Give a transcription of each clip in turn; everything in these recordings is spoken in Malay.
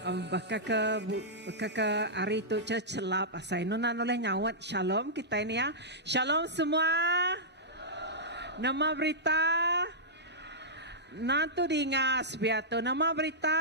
Bakaka hari tu celap asai nona noleh nyawat shalom kita ini ya. Shalom semua. Nama berita nantu diingas biato nama berita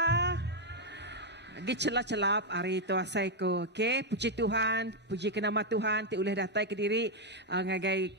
lagi celap-celap hari itu asai ko. Okey, puji Tuhan, puji ke nama Tuhan ti boleh datang ke diri ngagai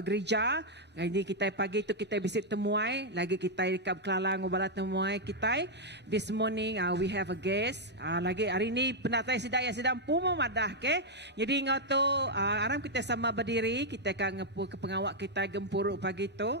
gereja. Lagi kita pagi itu kita visit temuai, lagi kita dekat Kelalang ubala temuai kita. This morning we have a guest. Lagi hari ini penatai sedang puma madah ke. Jadi ngoto aram kita sama berdiri, kita akan ngepul ke pengawak kita gempuruk pagi itu.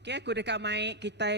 Okey, aku dekat mai kita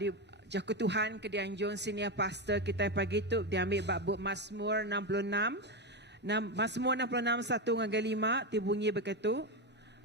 di Jaku Tuhan ke dianjung senior pastor kita pagi tu diambil bab Mazmur 66. Mazmur 66 1 hingga 5 dibunyi begitu.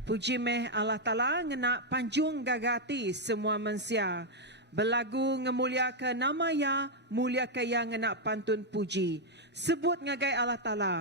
Puji meh Allah Taala ngena panjung gagati semua manusia. Berlagu ngemuliakan nama ya, muliakan yang ngena pantun puji. Sebut ngagai Allah Taala.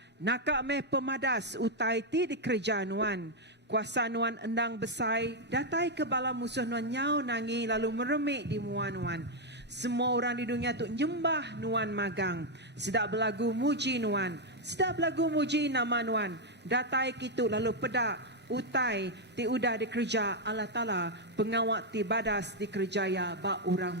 Nakak meh pemadas utai ti di kerja nuan. Kuasa nuan endang besai, datai ke bala musuh nuan nyau nangi lalu meremik di muan nuan. Semua orang di dunia tu nyembah nuan magang. Sedap berlagu muji nuan, sedap berlagu muji nama nuan. Datai kitu lalu pedak, utai ti udah di kerja Allah Ta'ala. Pengawak ti badas di kerjaya ba orang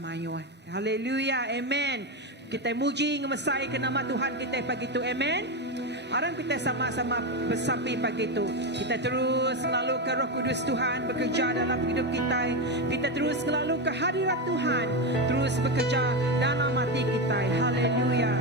mayu. Haleluya, amen. Kita muji ngemesai ke nama Tuhan kita pagi tu, amen. Orang kita sama-sama bersampai pagi itu. Kita terus selalu ke Roh Kudus Tuhan bekerja dalam hidup kita. Kita terus selalu ke hadirat Tuhan. Terus bekerja dalam hati kita. Haleluya.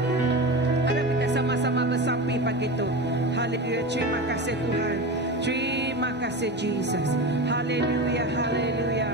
Orang kita sama-sama bersampai pagi itu. Haleluya. Terima kasih Tuhan. Terima kasih Jesus. Haleluya. Haleluya.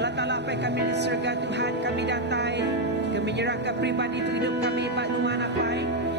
Allah Ta'ala apa kami di surga Tuhan. Kami datai. Kami menyerahkan pribadi itu hidup kami. Pak Tuhan apa.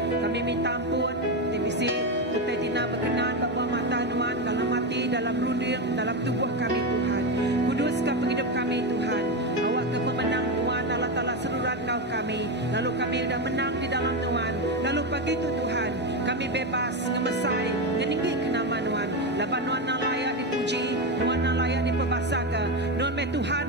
Kami minta ampun. Misi kita tidak berkenan bapa mata nuan dalam hati, dalam runding, dalam tubuh kami Tuhan. Kuduskan penghidup kami Tuhan. Awak ke pemenang Tuhan Allah Ta'ala seluruh kau kami. Lalu kami sudah menang di dalam Tuhan. Lalu pagi itu Tuhan kami bebas ngemesai ngeninggi ke nama Tuhan. Lapan Tuhan layak dipuji, Tuhan layak diperbasakan. Tuhan me Tuhan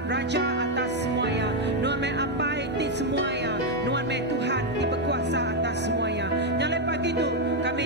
Raja atas semuanya. Tuhan me apa itu semuanya. Tuhan me Tuhan di berkuasa atas semuanya. Nyalai pagi itu kami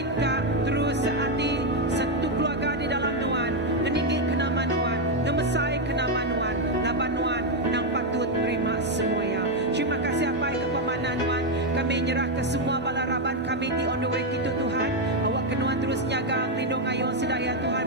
terus hati satu keluarga di dalam Tuhan. Meninggi ke nama Tuhan, ngemesai ke nama Tuhan. Lapan Tuhan yang patut terima semuanya. Terima kasih apa ke pemanan Tuhan. Kami nyerah ke semua balaraban kami di on the way itu Tuhan. Awak kenuan terus jaga lindung ayun sedaya Tuhan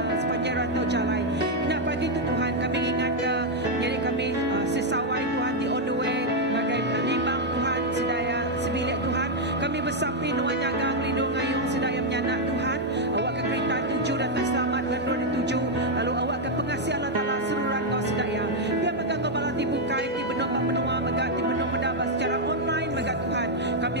sepanjang rantau jalan. Nah pagi itu Tuhan kami ingat ke jadi kami sesawai Tuhan di on the way. Bagai limbang Tuhan sedaya semilik Tuhan. Kami bersampai Tuhan jaga lindung ayun sedaya menyanak Tuhan. Awak ke kereta 7 datang selamat berdua di 7. Lalu awak ke pengasih Allah Ta'ala seluruh rantau sedaya. Dia pegang kepala dibukai di benua megat di benua mendapat secara online megat Tuhan. Kami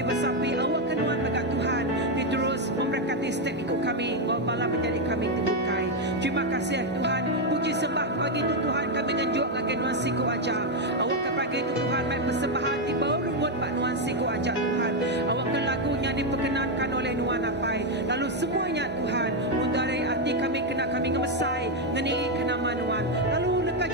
bersampai awak ke Tuhan megat Tuhan. Dia terus memberkati setiap ikut kami. Bala menjadi kami terbukai. Terima kasih Tuhan. Puji sembah pagi itu Tuhan kami ngenjuk lagi Tuhan siku aja. Awak ke pagi itu Tuhan main persembahan di bawah rumput Pak Tuhan siku aja Tuhan. Awak ke lagunya diperkenankan oleh Tuhan Apai. Lalu semuanya Tuhan dari hati kami kena kami ngemesai ngeningi ke nama Tuhan. Lalu dekat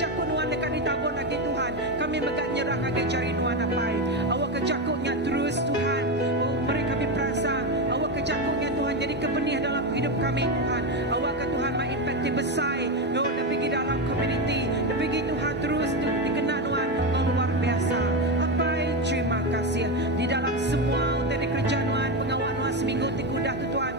jakut Tuhan dekat ditabur lagi Tuhan. Kami megat nyerah lagi cari Tuhan Apai. Awak ke jakutnya terus Tuhan. Oh, mari kami perasan. Awak ke jakutnya Tuhan jadi kebenih dalam hidup kami Tuhan. Awak ke Tuhan main impact besar. No, dia pergi dalam community. Dia pergi Tuhan terus dikenal Tuhan. Oh, luar biasa. Apai, terima kasih. Di dalam semua dari kerja Tuhan, pengawal Tuhan seminggu tikudah tu Tuhan.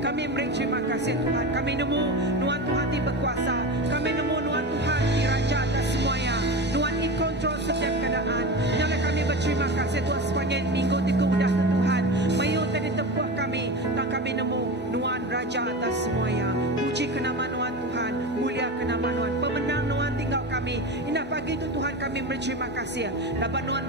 Kami beri terima kasih Tuhan. Kami nemu Tuhan Tuhan di berkuasa. Kami nemu Tuhan Tuhan di raja atas semuanya. Tuhan di kontrol setiap keadaan. Nyala kami berterima kasih Tuhan sepanjang minggu tikudah tu Tuhan. Mayu tadi tepuh kami. Tak kami nemu Tuhan raja atas semuanya. Puji ke nama Tuhan Tuhan. Mulia ke nama Tuhan. Pemenang Tuhan tinggal kami. Indah pagi itu Tuhan kami beri terima kasih. Dapat Tuhan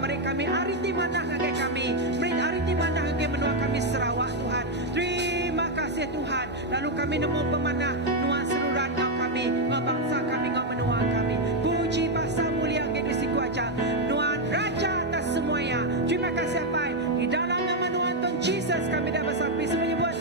mereka kami hari di mana hagai kami. Beri hari di mana hagai menua kami Sarawak Tuhan. Terima kasih Tuhan. Lalu kami nemu pemanah Tuhan seluruh kau kami. Bangsa kami kau menua kami. Puji bahasa mulia ke siku aja. Tuhan Raja atas semuanya. Terima kasih apa. Di dalam nama Tuhan Tuhan Jesus kami dapat sampai semuanya buat.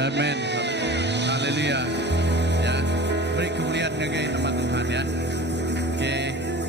Amen. Haleluya. Ya, beri kemuliaan bagi nama Tuhan ya. Oke,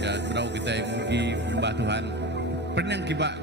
ya, terau kita mugi menyembah Tuhan. Pernah kiba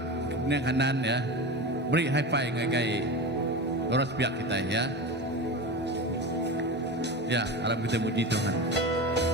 nang kanan ya. Beri high five ngagai loros pihak kita ya. Ya, harap kita muji Tuhan.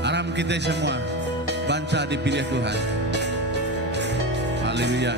Harap kita semua bangsa dipilih Tuhan. Haleluya.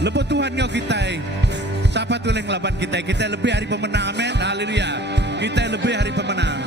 Lepas Tuhan ngau kita, siapa tu yang lawan kita? Kita lebih hari pemenang, amin, haleluya. Kita lebih hari pemenang.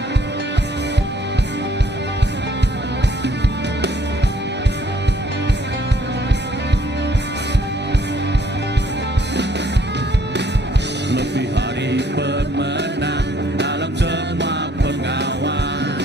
Lebih hari pemenang dalam semua pengawal.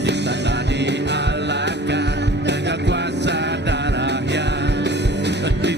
Kita tadi dialahkan dengan kuasa darahnya.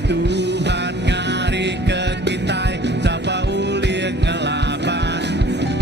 Tuhan ngari ke kita, siapa uli ngelaban.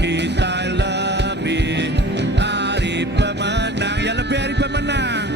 Kita lebih hari pemenang, ya lebih hari pemenang.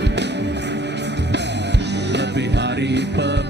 Lebih hari pemenang.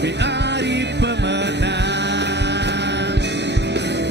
lebih hari pemenang.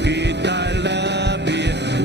Kita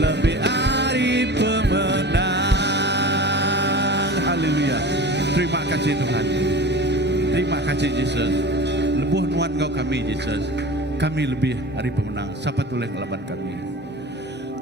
lebih hari pemenang. Haleluya. Terima kasih Tuhan. Terima kasih Yesus. Lebuh nuan kau kami Yesus. Kami lebih hari pemenang. Siapa tulen laban kami.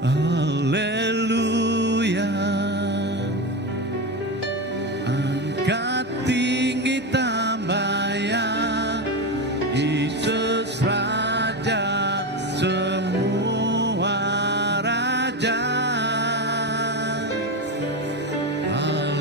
Haleluya. Angkat tinggi tambayan Yesus Raja semua raja.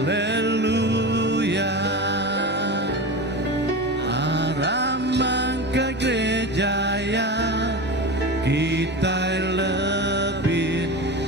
Haleluya. Arambang ke gereja ya kita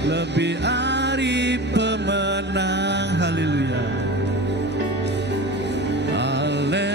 lebih hari pemenang. Haleluya. Haleluya.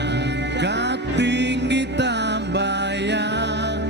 Angkat tinggi tambayan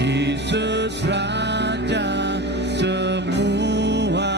Yesus Raja semua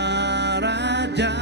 raja.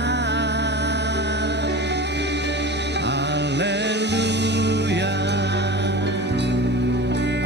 Haleluya.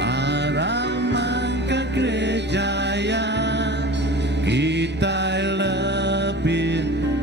Araman ke gereja ya kita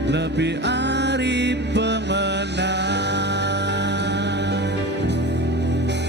lebih hari pemenang.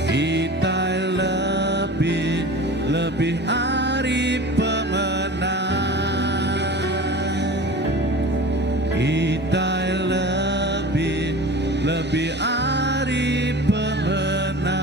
Kita lebih hari pemenang. Kita lebih hari pemenang.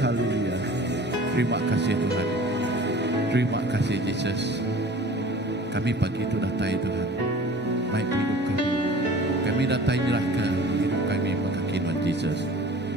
Haleluya. Terima kasih Tuhan. Terima kasih Yesus. Kami pagi itu datai Tuhan. Baik hidup kami. Kami datai nyerahkan hidup kami pada kinuan Yesus.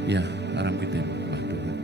Ya, haram kita Bapak Tuhan.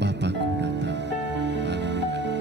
Bapakku datang. Haleluya.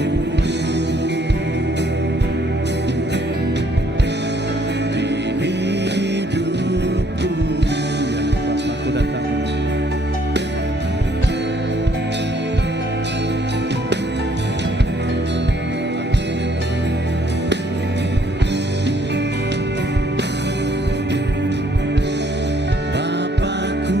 ku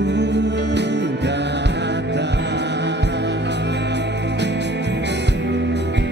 datang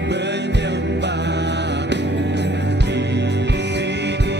menyembahmu di sini.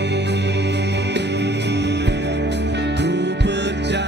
Ku percayakan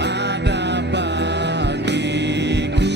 ada bagiku.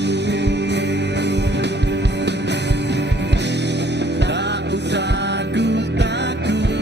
Tak usah ku takut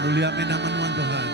mulia nama Tuhan.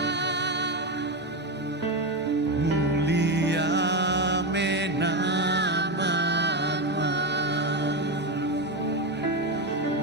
Mulia nama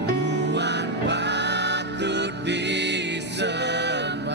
Tuhan, patut disembah.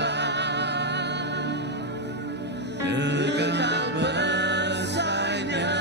Tegak besarnya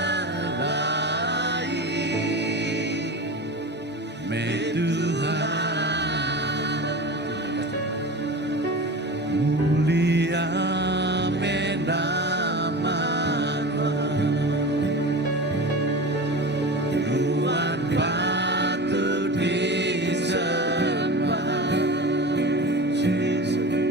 baik, Tuhan.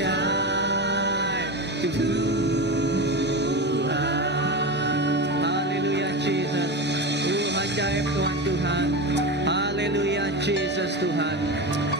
ajaib Tuhan. Haleluya Jesus. Ajaib Tuhan Tuhan. Haleluya Jesus Tuhan.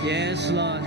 Yes Lord.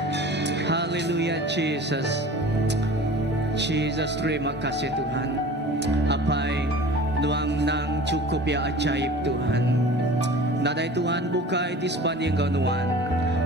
Haleluya Jesus. Jesus terima kasih Tuhan. Apai nuang nang cukup ya ajaib Tuhan. Nadai Tuhan bukai di sebanding kau nuan.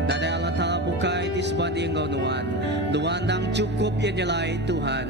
Nadai Allah Ta'ala bukai di sebanding kau nuan. Nuan nang cukup ya nyelai Tuhan.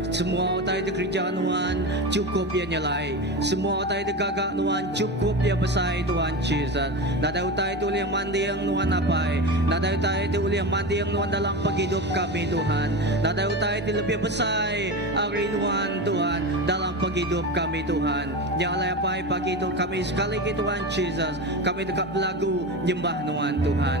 Semua otai di kerja nuan cukup ya nyelai. Semua otai di gagak nuan cukup ya besai Tuhan Jesus. Nadai otai itu uliang mandi yang nuan apai. Nadai otai itu uliang mandi yang nuan dalam paghidup kami Tuhan. Nadai otai itu lebih besai ari nuan Tuhan dalam paghidup kami Tuhan. Nyalai apai pagi itu kami sekali lagi Tuhan Jesus. Kami dekat belagu nyembah nuan Tuhan.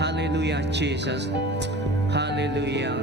Haleluya Jesus. Haleluya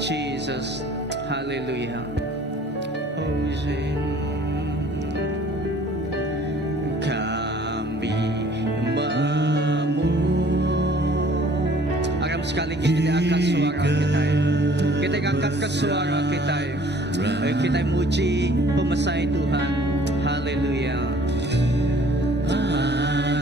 Jesus. Haleluya. Kami akan sekali kita angkat suara kita. Kita angkat ke suara kita. Kita muji pemesai Tuhan. Haleluya.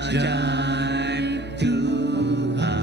Ajaib Tuhan.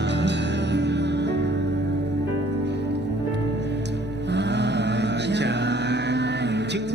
Ajaib Tuhan.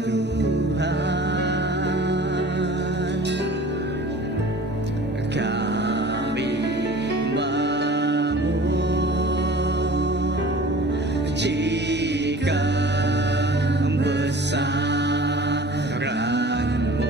Kami memujikan besaran-Mu.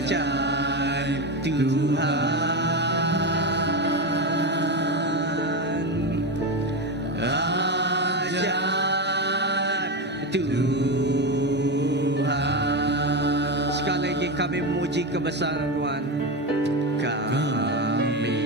Ajaib Tuhan. Ajaib Tuhan. Sekali lagi kami memuji kebesaran Tuhan. Kami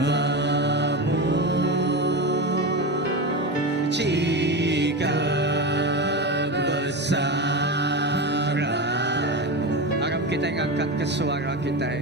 memujikan besaran. Harap kita angkat ke suara kita.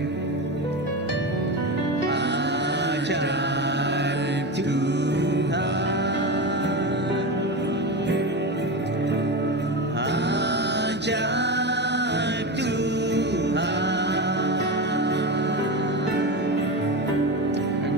Ajaib Tuhan. Ajaib Tuhan.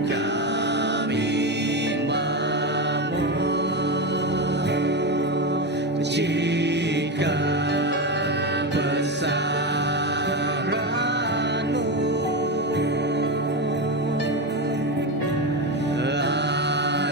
Kami memujikan besaran-Mu.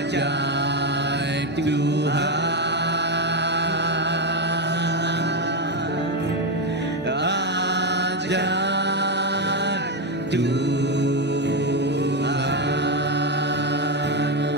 Ajaib Tuhan. Ajaib Tuhan.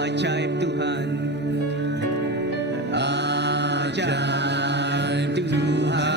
Ajaib Tuhan. Ajaib Tuhan.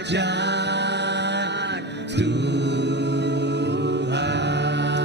Ajaib Tuhan.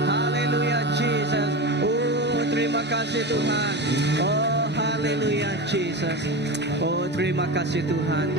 Haleluya Jesus. Oh terima kasih Tuhan. Oh haleluya Jesus. Oh terima kasih Tuhan.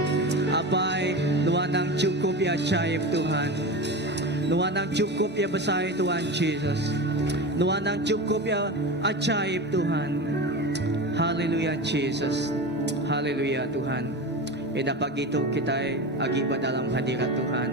Apai Tuhan yang cukup ya ajaib Tuhan. Tuhan yang cukup ya besar Tuhan Jesus. Tuhan yang cukup ya ajaib Tuhan. Haleluya Jesus. Haleluya Tuhan. Eda pagi itu kita akibat dalam hadirat Tuhan.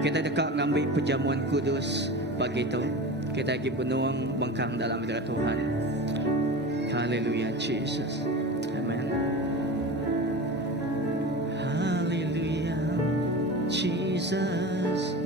Kita dekat ngambil perjamuan kudus pagi itu. Kita lagi penuang bengkang dalam hadirat Tuhan. Haleluya Jesus. Amen. Haleluya Jesus.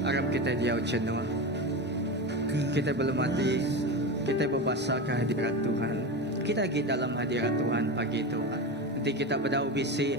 Harap kita jauh jenuh. Kita belum mati. Kita berbahasa ke hadirat Tuhan. Kita lagi dalam hadirat Tuhan pagi itu. Nanti kita berdau bisi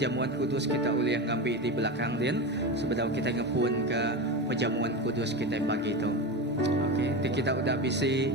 jamuan kudus kita boleh ngambil di belakang dia. Sebelum kita ngepun ke perjamuan kudus kita pagi itu. Okey, nanti kita udah bisi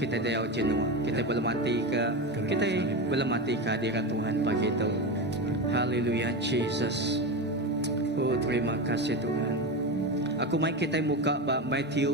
kita jauh jenuh. Kita belum mati ke kita belum mati ke hadirat Tuhan pagi itu. Haleluya Jesus. Oh terima kasih Tuhan. Aku mai kita buka Matthew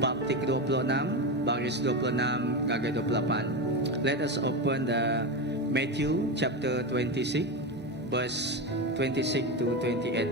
bab 26 baris 26 gagai 28. Let us open the Matthew chapter 26 verse 26 to 28.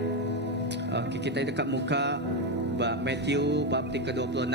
Okay, kita dekat muka Matthew bab 26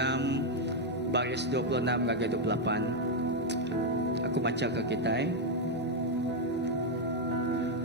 baris 26 gagai 28. Aku baca ke kita.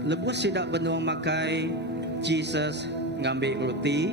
Lepas sidak benua makai, Jesus ngambil roti,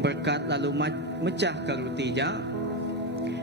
berkat lalu mecah ke rotinya,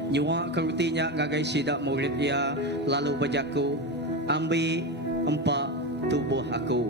nyuak ke rotinya ngagai sidak murid ia, lalu berjaku, ambil empat tubuh aku.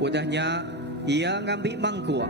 Udahnya ia ngambil mangkuk,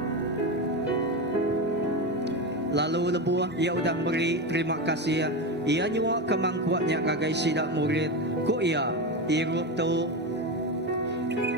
lalu lebuh ia udah beri terima kasih. Ia nyuak ke mangkuknya ngagai sidak murid, ku ia irup tu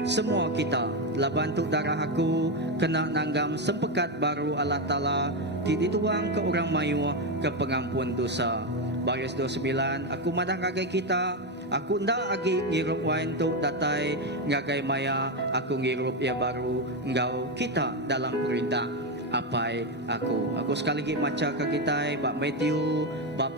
semua kita laban tu darah aku kena nanggam sempekat baru Allah Ta'ala dituang ke orang mayu ke pengampun dosa. Baris 29 aku madah ngagai kita, aku ndak lagi ngirup wain tu datai ngagai maya, aku ngirup ya baru engkau kita dalam perintah apai aku sekali lagi maca ke kita bab Matthew bab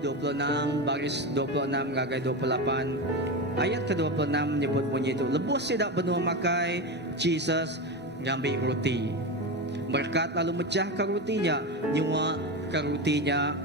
26 baris 26 ngagai 28. Ayat ke-26 menyebut bunyi itu, lepas sidak benua makai, Jesus ngambil roti, berkat lalu mecah ke rotinya, nyuak ke rotinya,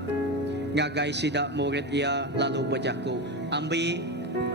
ngagai sidak murid ia, lalu berjaku, ambil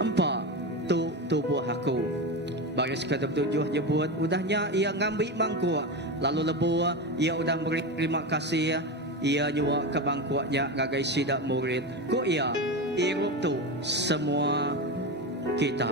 empat tu tubuh aku. Baris ke-27 nyebut, udahnya ia ngambil mangkuk, lalu lebuh ia udah beri terima kasih, ia nyuak ke mangkuknya, ngagai sidak murid, ku ia irup tu semua kita.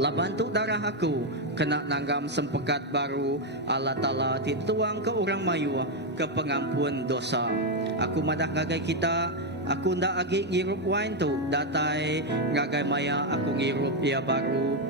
Laban tu darah aku kena nanggam sempekat baru Allah Ta'ala dituang ke orang mayu ke pengampun dosa. Aku madah ngagai kita, aku ndak lagi ngirup wain tu datai ngagai maya, aku ngirup ia baru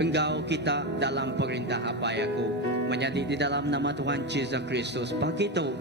engkau kita dalam perintah apa aku menjadi di dalam nama Tuhan Yesus Kristus. Pagi tu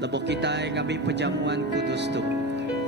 lebuh kita ngambil perjamuan kudus tu,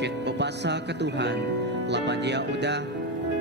kita berbahasa ke Tuhan, laban dia udah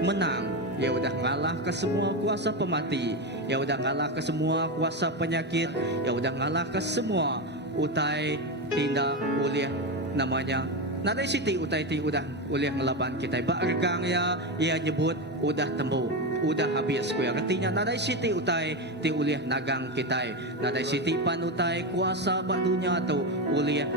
menang, dia udah ngalah ke semua kuasa pemati, dia udah ngalah ke semua kuasa penyakit, dia udah ngalah ke semua utai tindak oleh namanya nadai siti utai ti udah oleh ngelaban kita. Bak regang ya, ia nyebut udah tembu, udah habis kuya. Artinya nadai siti utai ti ulih nagang kita, nadai siti panutai kuasa bak dunia tu ulih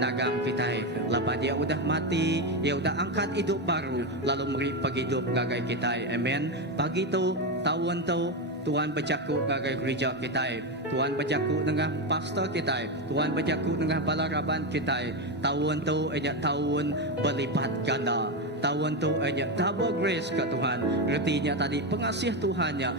nagang kita. Laban dia udah mati, dia udah angkat hidup baru, lalu meri pagi hidup gagai kita. Amen. Pagi tu tahun tu Tuhan berjaku ngagai gereja kita, Tuhan berjaku dengan pastor kita, Tuhan berjaku dengan balaraban kita. Tahun tu hanya tahun berlipat ganda, tahun tu hanya double grace ke Tuhan. Artinya tadi pengasih Tuhannya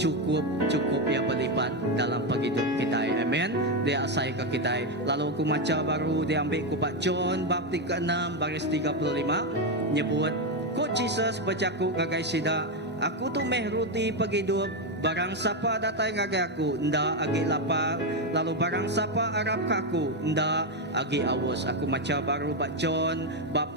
cukup ya berlipat dalam penghidup kita. Amen. Dia asai ke kita. Lalu aku maca baru dia ambil kubat John bab 36 baris 35 nyebut, ku Jesus berjaku ngagai sida, aku tu meh roti penghidup. Barang siapa datang ngagai aku, ndak agi lapar. Lalu barang siapa arap kaku, ndak agi awas. Aku maca baru bab John bab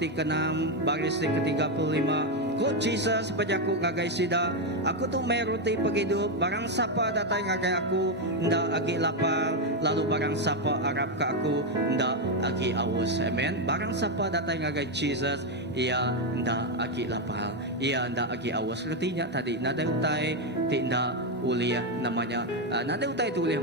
36 baris ke-35. Ku Jesus berjaku ngagai sida, aku tu meruti penghidup. Barang siapa datang ngagai aku, ndak agi lapar. Lalu barang siapa arap ka aku, ndak agi awas. Amen. Barang siapa datang ngagai Jesus, ia ndak agi lapar, ia ndak agi awas. Artinya tadi nada utai tindak uliah namanya, nada utai tu uliah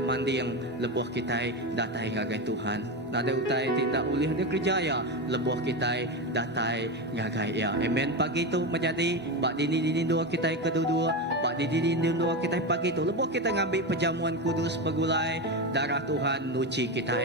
mandi yang lebuh kita datai ngagai Tuhan. Nada utai tidak uliah dia kerjaya lebuh kita datai ngagai ya. Amen. Pagi tu menjadi bak dini dua kita kedua, bak dini dua kita pagi tu lebuh kita ngambil perjamuan kudus pegulai darah Tuhan nuci kita.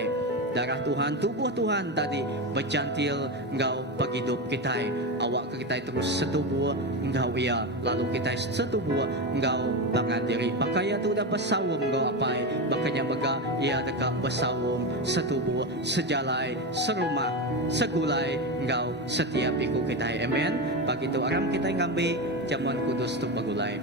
Darah Tuhan, tubuh Tuhan tadi bercantil engkau penghidup kita. Awak ke kita terus setubuh engkau ya, lalu kita setubuh engkau bangan diri. Bakaya tu dah bersawum engkau apai, bakanya baga ia dekat bersawum setubuh sejalai serumah segulai engkau setiap ikut kita. Amen. Pagi tu aram kita ngambil jamuan kudus tu pegulai.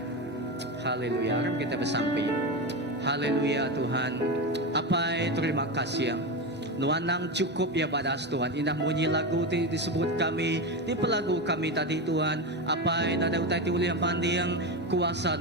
Haleluya. Aram kita bersampai. Haleluya Tuhan. Apai terima kasih. Nuanang cukup ya badas Tuhan. Indah bunyi lagu disebut kami di pelagu kami tadi Tuhan. Apai nada utai ti uli mandi yang kuasa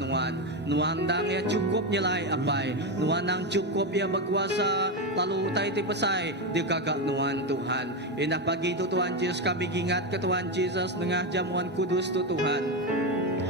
nuandang ya cukup nyelai apai. Nuanang cukup ya berkuasa lalu utai ti pesai digagak nuan Tuhan. Indah pagi itu Tuhan Yesus kami ingat ke Tuhan Yesus tengah jamuan kudus tu Tuhan.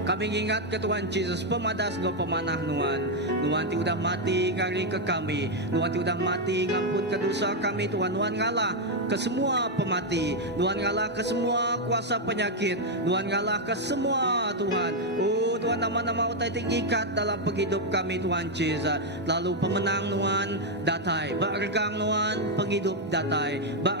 Kami ingat ke Tuhan Yesus pemadas lo pemanah Nuan ti udah mati ngari ke kami, Nuan ti udah mati ngampun ke dosa kami Tuhan. Nuan ngalah ke semua pemati, Nuan ngalah ke semua kuasa penyakit, Nuan ngalah ke semua Tuhan. Oh Tuhan, nama-nama utai tinggikat dalam penghidup kami Tuhan Yesus. Lalu pemenang Nuan datai, bak regang Nuan penghidup datai, bak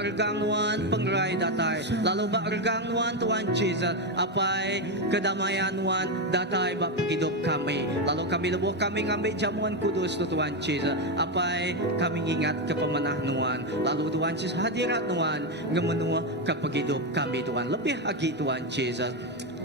regang Nuan penggerai datai, lalu bak regang Nuan Tuhan Yesus apai kedamaian Nuan datai bak penghidup kami. Lalu kami lebuh kami ngambil jamuan kudus tu Tuhan Yesus apai kami ingat ke pemenah Nuan. Lalu Tuhan Yesus hadirat Nuan ngemenua ke penghidup kami Tuhan. Lebih lagi Tuhan Yesus.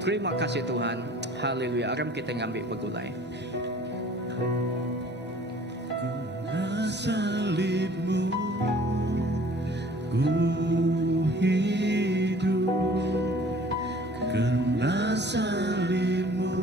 Terima kasih Tuhan. Haleluya. Aram kita ngambil pegulai. Salibmu ku hidup, kena salibmu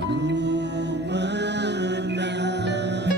ku menang.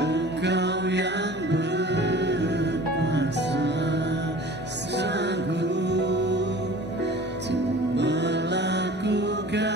Engkau yang berkuasa sanggup melakukan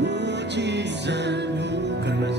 mujizat-Mu. Karena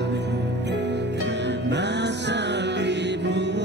salibmu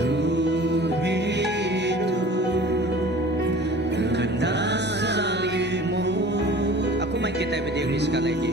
ku hidup, Karena salibmu. Aku main kita berdiri sekali lagi.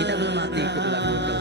Kita belum mati ke belakang itu.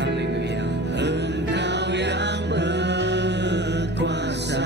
Haleluya. Engkau yang berkuasa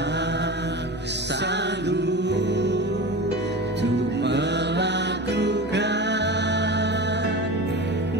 sanggup untuk melakukan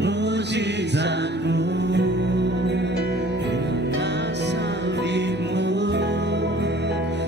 mujizat-Mu. Karena salibmu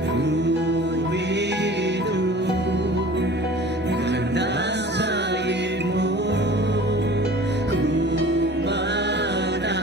ku hidup, karena salibmu ku menang.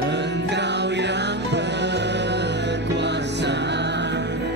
Engkau yang berkuasa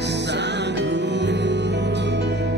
sanggup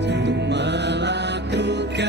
untuk melakukan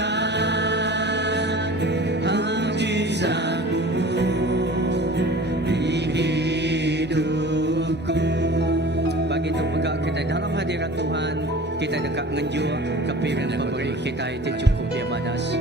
mujizat-Mu di hidupku. Bagi itu pegang kita dalam hadirat Tuhan, kita dekat ngenjua kepiran pemberi kita itu cukup dia badas.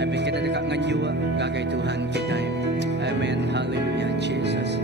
Amin. Kita dekat ngenjua gagai Tuhan kita. Amin. Haleluya Jesus.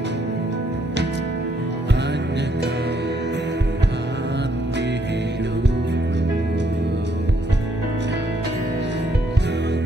Hanya Tuhan di hidupku,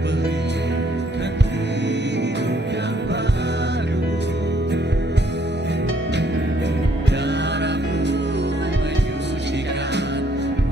berikan hidup yang baru. Darah-Mu menyucikan,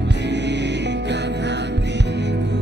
pulihkan hatiku.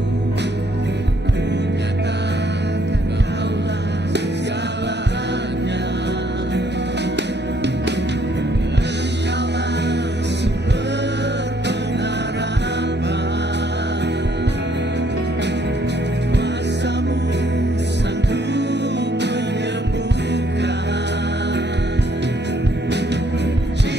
Ku nyatakan Engkaulah segalanya.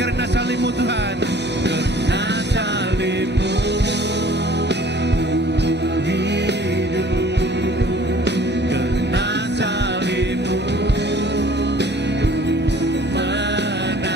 karena salibmu Tuhan. Karena salibmu hidup. Karena salibmu menang.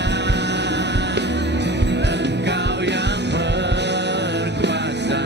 Engkau yang berkuasa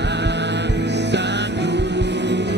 sanggup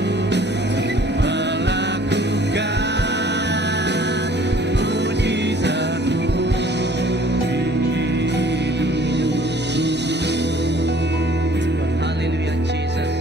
melakukan mujizat-Mu di hidupku. Haleluya Jesus.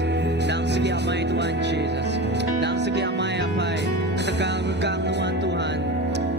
Dalam segi amai Tuhan Jesus. Dalam segi amai apa? Sekal regang Tuhan.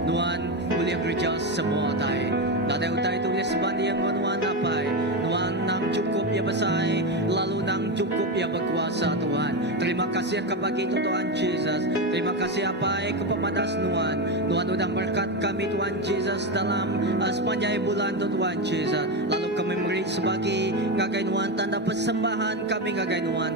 Tuhan boleh kerja semua tay. Dada utai tulis sebanding Tuhan apa? Tuhan nang cukup ya besar, lalu nang cukup ya berkuasa Tuhan. Terima kasih kepada Tuhan Jesus. Terima kasih apa kepada Tuhan. Tuhan sudah berkat kami Tuhan Jesus dalam sepanjang bulan Tuhan Jesus. Lalu kami beri sebagai ngagai Tuhan tanda persembahan kami ngagai Tuhan.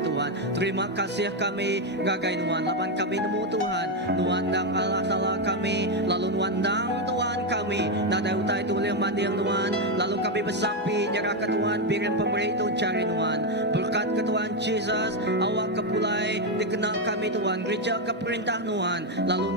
Terima kasih kami ngagai Tuhan. Laban kami nemu Tuhan. Tuhan dan Allah Ta'ala kami. Lalu Tuhan dan Tuhan kami. Nada utai tulis mandil Tuhan. Lalu kami bersampi nyerah ke Tuhan. Piring pemberi itu cari Tuhan. Berkat ke Tuhan Jesus. Awak kepulai dikenal kami Tuhan. Gereja ke perintah Tuhan. Lalu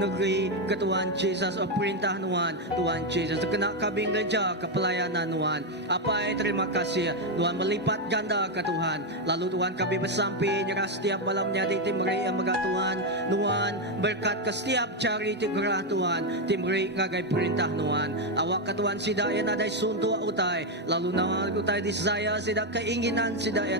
negeri ke Tuhan Jesus. Perintah Tuhan. Tuhan Jesus. Dikenal kami gereja ke pelayanan Tuhan. Apa terima kasih Tuhan melipat ganda ke Tuhan. Lalu Tuhan kami bersampi nyerah setiap malamnya di timri yang megah Tuhan. Tuhan berkat ke setiap cari tigerah Tuhan. Timri ngagai perintah Tuhan. Awak ke Tuhan sidak yang ada suntuk utai. Lalu nawal utai di saya sidak keinginan sidak ya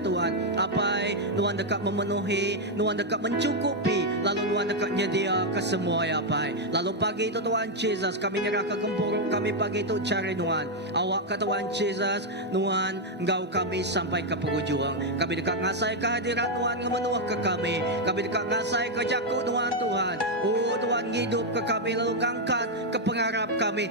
Tuhan. Apa Tuhan dekat memenuhi. Tuhan dekat mencukupi. Lalu Tuhan dekat nyedia ke semua ya apa. Lalu pagi itu Tuhan Jesus kami nyerah ke gempur. Kami pagi itu cari Tuhan. Awak ke Tuhan Jesus. Tuhan engkau kami sampai ke penghujung. Kami dekat ngasai kehadirat Tuhan memenuh ke kami. Kami dekat ngasai ke jaku Tuhan Tuhan. Oh Tuhan hidup ke kami lalu angkat ke pengharap kami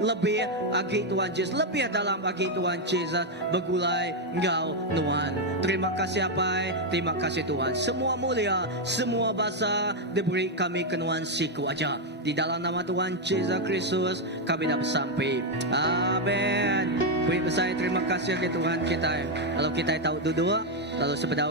lebih lagi Tuhan Jesus. Lebih dalam lagi Tuhan Jesus. Bergulai engkau Tuhan. Terima kasih apa? Terima kasih Tuhan. Semua mulia, semua bahasa diberi kami ke Tuhan siku aja. Di dalam nama Tuhan Jesus Kristus kami dah sampai. Amin. Beri besar terima kasih ke Tuhan kita. Kalau kita tahu duduk, lalu sepedau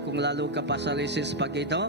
kung lalu ke pasal isis pagi itu.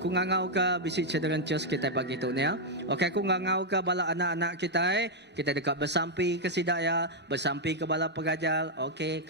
Kung ngangau ke bisik cederan cus kita pagi itu ni ya. Okey, kung ngangau ke bala anak-anak kita dekat bersampi ke sidaya, bersampi ke bala pengajar. Okey,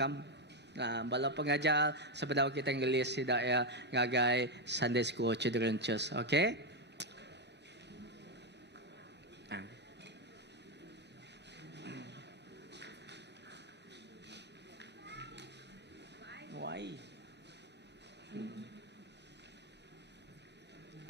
bala pengajar sepedau kita ngelis sidaya ngagai Sunday School Children Church. Okey.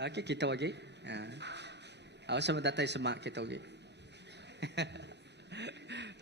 Okey, kita lagi. Awas sama datai semak kita lagi.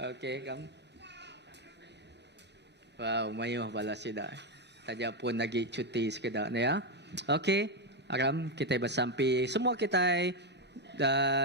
Okey, kam. Wow, mayuh bala sida. Taja pun lagi cuti sekedar ni ya. Okey, aram kita bersampi. Semua kita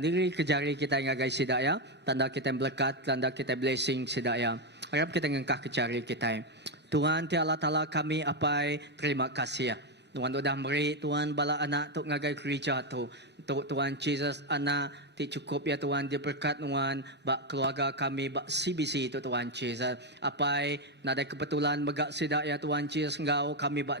diri kejari kita ngagai sida ya. Tanda kita berkat, tanda kita blessing sida ya. Aram kita ngengkah kejari kita. Tuhan ti Allah Taala kami apai terima kasih ya. Tuhan sudah beri Tuhan bala anak tu ngagai gereja tu. Tuhan Jesus anak ti cukup ya Tuhan dia berkat Tuhan bak keluarga kami bak CBC itu Tuhan Jesus. Apai nada kebetulan megak sidak ya Tuhan Jesus engkau kami bak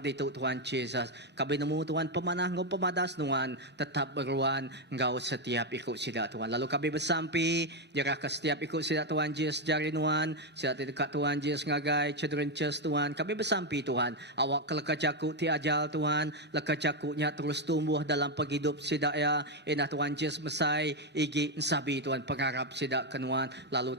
ditu Tuhan Jesus. Kami nemu Tuhan pemanah engkau pemadas Tuhan tetap beruan engkau setiap ikut sidak Tuhan. Lalu kami bersampi jarah ke setiap ikut sidak Tuhan Jesus jari Tuhan sidak dekat Tuhan Jesus ngagai children church Tuhan. Kami bersampi Tuhan awak keleka jakuk ti ajal Tuhan leka jakuknya terus tumbuh dalam penghidup sidak ya enah Tuhan Jesus mesai igi sabi Tuhan pengharap sidak kenuan lalu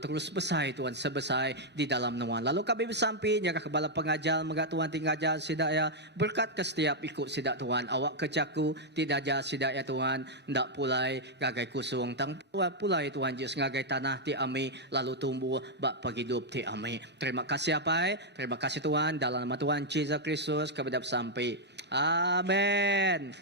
terus besai Tuhan sebesai di dalam nuan. Lalu kami bersampi nyarah kebala pengajar megak Tuhan tinggajar sidak ya berkat ke setiap ikut sidak Tuhan awak kecaku tidak ajar sidak ya Tuhan ndak pulai gagai kusung tang pulai Tuhan Jesus ngagai tanah ti ami lalu tumbuh bak penghidup ti ami. Terima kasih apa? Terima kasih Tuhan dalam nama Tuhan Jesus Kristus kami dah sampai. Amin.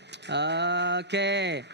Okey.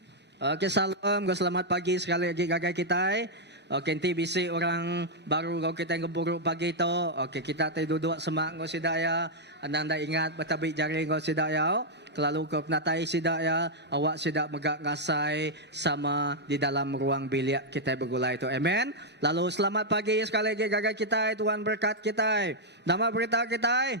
Okey, salam, selamat pagi sekali lagi gagai kita. Okey, nanti bisi orang baru kalau kita ngeburu pagi tu. Okey, kita tadi duduk semak ngau sidaya. Anda ingat betabik jari ngau sidaya. Kelalu kau natai sidaya, awak sidak megak ngasai sama di dalam ruang bilik kita bergulai itu. Amen. Lalu selamat pagi sekali lagi gagal kita, Tuhan berkat kita. Nama berita kita.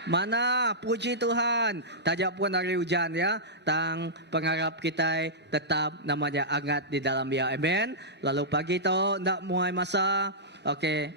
Mana puji Tuhan. Tajak pun hari hujan ya. Tang pengharap kita tetap namanya hangat di dalam dia. Amen. Lalu pagi tu nak mulai masa. Okey.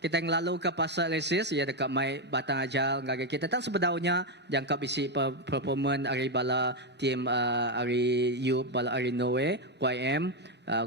Kita yang lalu ke pasal lesis ya dekat mai batang ajal ngagai kita tan sebenarnya jangka bisi performance hari bala tim hari you bala hari Norway YM.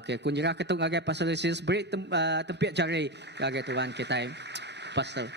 Okey kunjira ketuk ngagai pasal lesis break tempiak jari ngagai Tuhan kita pasal.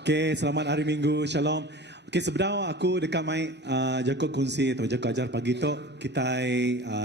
Okay, selamat hari Minggu. Shalom. Okay, sebenarnya aku dekat mai jaga kongsi atau jaga ajar pagi tu kita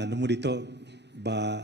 nemu di tu ba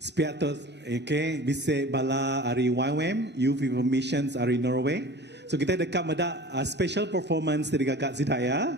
spiat tu okay bisa bala hari YWM Youth Missions hari Norway. So kita dekat mada special performance dari kakak Sidaya.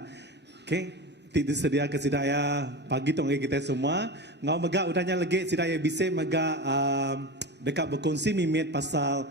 Okay, tidak sedia ke Sidaya pagi tu kita semua ngau mega udahnya lagi Sidaya bisa mega dekat berkongsi mimit pasal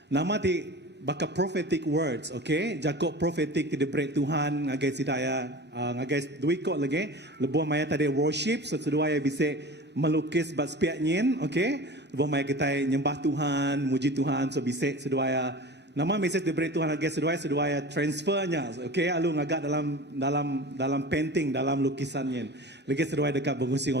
nama ti baka prophetic words, okay? Jakok prophetic ti diberi Tuhan ngagai sidaya, ngagai duit kok lagi. Lebuh maya tadi worship, so sedua ya bisa melukis bat spiak nyin, okay? Lebuh maya kita nyembah Tuhan, muji Tuhan, so bisa sedua ya. Nama message diberi Tuhan ngagai sedua ya transfernya, okay? Alu ngagak dalam painting, dalam lukisannya. Lagi sedua dekat bengusi ngau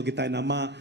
kita nama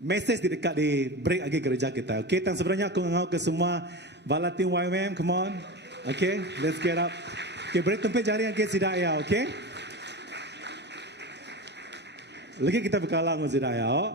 message di dekat di break lagi gereja kita. Okay, dan sebenarnya aku ngau ke semua bala tim YWM, come on. Okay, let's get up. Okay, break tempat jari yang ke Sidaya, okay? Lagi kita berkalang dengan Sidaya, oh.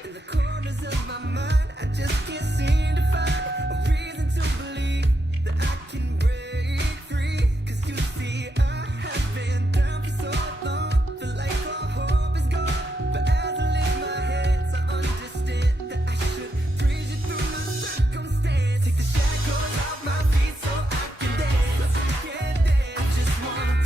In the corners of my mind, I just can't seem to find a reason to believe that I can break free. 'Cause you see, I have been down for so long, feel like all hope is gone. But as I lift my hands, I understand that I should praise you through the circumstance. Take the shackles off my feet so I can dance. I can dance. I just wanna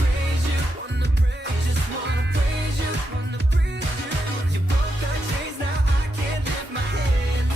praise you, wanna praise, just wanna praise you, wanna praise you. You broke the chains, now I can lift my hand,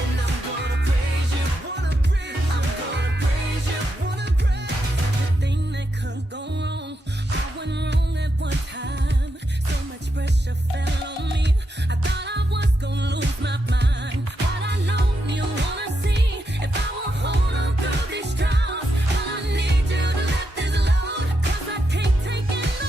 and I'm gonna praise you, wanna praise you, I'm gonna praise you, wanna praise. Everything that could go wrong, I went wrong at one time. So much pressure fell on me. I thought I was gonna lose my mind. But I know you wanna see if I will hold on through these trials. But I need you to lift this load, 'cause I can't take it no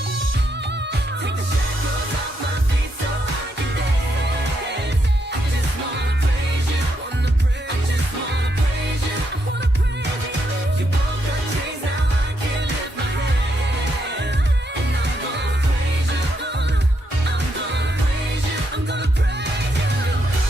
more. Take the shackles off my feet so I can dance. I just wanna praise you, wanna praise, I just wanna praise you, I wanna praise you. you broke the chains, now I can lift my hand, and I'm gonna praise you, I'm gonna praise you, I'm gonna praise you.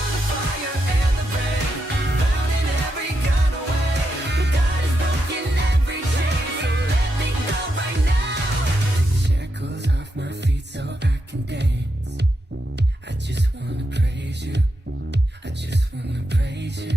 The fire and the rain, found in every kind of way. God is broken every chain, so let me go right now. Shackles off my feet so I can dance. I just wanna praise you, I just wanna praise you.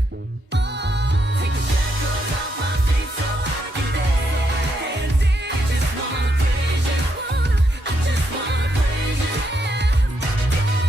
Take the shackles off my feet so I can dance. I just wanna praise you, I just wanna praise you.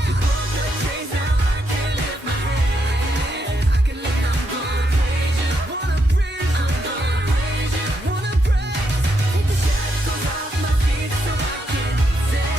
You broke the chains, now I can lift my hand, I can lift, I'm gonna praise you, wanna praise you, I'm gonna praise you, wanna praise. Take the shackles off my feet so I can dance.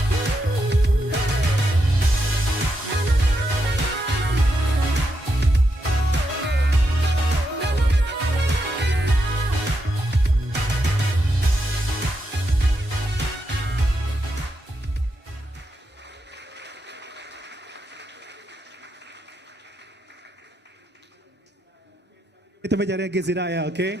Kita berjari ke Sidaya, okay?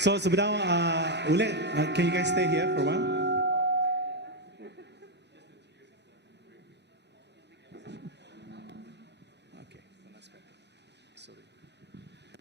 So sebenarnya can you guys stay here for a while? Okay, that's better. Sorry.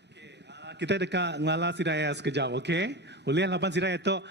Okay, kita dekat ngala sidaya sekejap, okay? Ulian lapan sidaya itu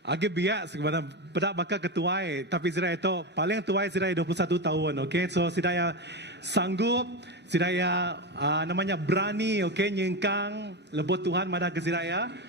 agak biak sebenarnya pedak bakal ketuai, tapi sidaya itu paling tuai sidaya 21 tahun, okay? So sidaya sanggup, sidaya namanya berani, okay? Nyengkang lebut Tuhan madah ke sidaya.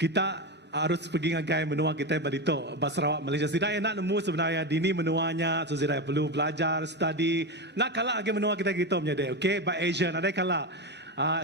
Kita harus pergi ngagai menua kita badito Sarawak Malaysia. Sidaya nak nemu sebenarnya dini menuanya, so sidaya perlu belajar, study. Nak kalah lagi menua kita gitu punya deh, okay? By Asian, ada kalah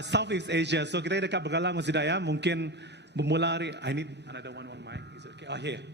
Southeast Asia. So kita dekat bergalang sidaya mungkin bermulari. I need another one mic. Is it okay? Oh here.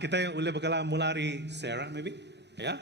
Kita boleh bergalang mulari Sarah maybe? Yeah.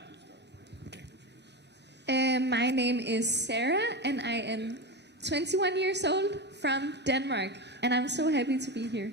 My name is Sarah, and I am 21 years old from Denmark, and I'm so happy to be here.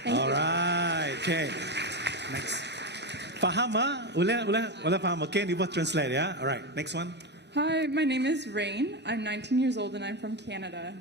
Thank you. Alright, okay. Next. Faham ah? Ula faham. Okay, ni buat translate ya. Alright, next one. Hi, my name is Rain. I'm 19 years old and I'm from Canada.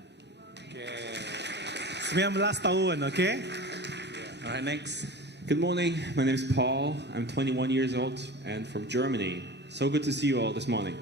Okay. 19 tahun, okay? Alright, next. Good morning. My name is Paul. I'm 21 years old and from Germany. So good to see you all this morning.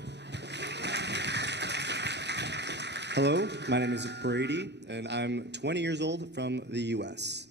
Hello, my name is Brady, and I'm 20 years old from the U.S.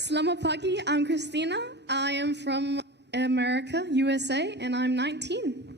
Selamat pagi, I'm Christina. I am from America, USA, and I'm 19.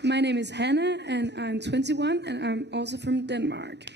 My name is Hannah and I'm 21 and I'm also from Denmark.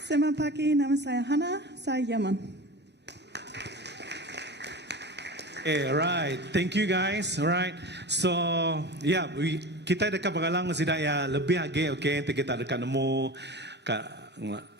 Selamat pagi, nama saya Hannah, saya Yemen. Alright, thank you guys. Alright, so yeah, kita dekat bergalang sidaya lebih lagi, okay? Kita dekat nemu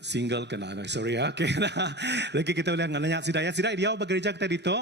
single kena, sorry ya, okay? Lagi kita boleh nanya sidaya dia bekerja kita dito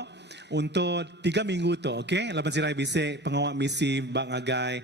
untuk 3 minggu tu, okay? Lapan sidaya bisa pengawal misi bang agai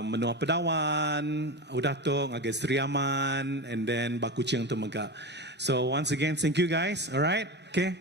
menua pedawan, udah tu ngagai seriaman, and then bakucing tu mega. So once again, thank you guys. Alright, okay?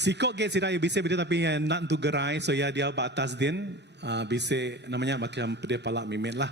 Sikok ke sidaya bisa beda tapi nak tu gerai, so ya dia batas din bisa namanya macam pede palak mimin lah.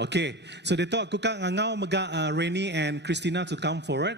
Okay, so deto aku kan ngau mega Rainy and Christina to come forward.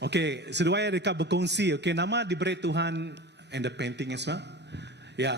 Okay, sedua dekat berkongsi. Okay, nama diberi Tuhan and the painting as well. Ya,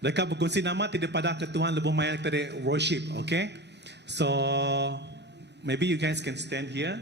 dekat berkongsi nama tidak pada ke Tuhan lebih banyak tadi worship. Okay, so maybe you guys can stand here,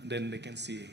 then they can see.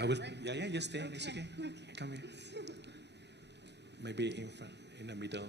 I will, yeah, just stay. It's okay. Come here. Maybe in front, in the middle.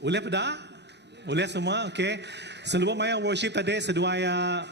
Boleh pada? Boleh semua, okay. Seluruh maya worship tadi, sedua ya,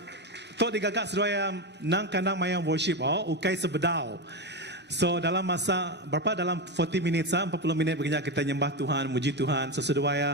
tok digagak sedua ya nang kandang maya worship, ukai sebedau. So dalam masa berapa dalam 40 minit, 40 minit begini kita nyembah Tuhan, muji Tuhan. So sedua ya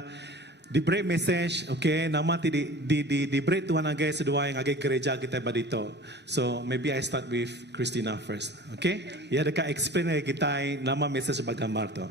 diberi message, okay, nama diberi Tuhan agai sedua yang agai gereja kita badito. So maybe I start with Christina first, okay? Ya dekat explain lagi kita nama message sebagai gambar tu.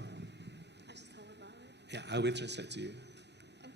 Yeah, I will translate to you.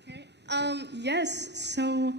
Okay. Yes. So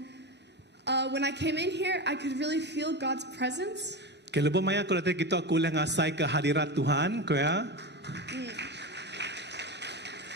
when I came in here, I could really feel God's presence. Okay, lebih maya kalau kita kulang ngasai kehadirat Tuhan, kaya.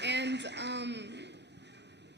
And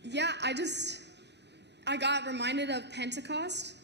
yeah, I got reminded of Pentecost,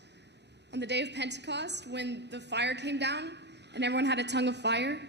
on the day of Pentecost, when the fire came down and everyone had a tongue of fire.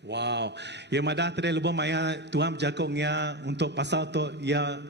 Wow, ya madah tadi lebih maya Tuhan berjakongnya untuk pasal tu ya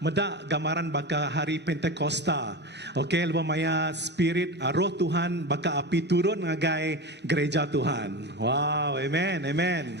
madah gambaran baka hari Pentakosta. Okay, lebih maya spirit roh Tuhan baka api turun ngagai gereja Tuhan. Wow, amen, amen.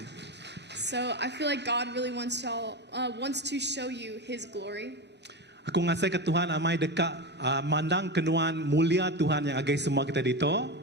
So I feel like God really wants to show you His glory. Aku ngasai ke Tuhan amai dekat mandang kenuan mulia Tuhan yang agai semua kita dito.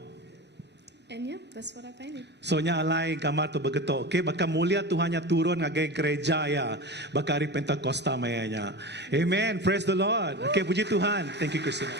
And yeah, that's what I painted. So nya alai gambar tu begitu. Okay, baka mulia Tuhannya turun ngagai gereja ya. Baka hari Pentakosta mayanya. Amen. Praise the Lord. Okay, puji Tuhan. Thank you, Christina.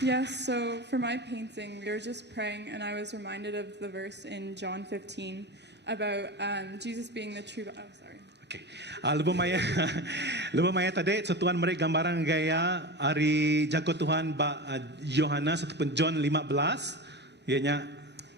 Yes, so for my painting, we were just praying and I was reminded of the verse in John 15 about Jesus being the true. Oh, sorry. Okay. Lebih maya tadi so Tuhan mereka gambaran gaya hari jago Tuhan ba Yohanes ataupun John 15. Ianya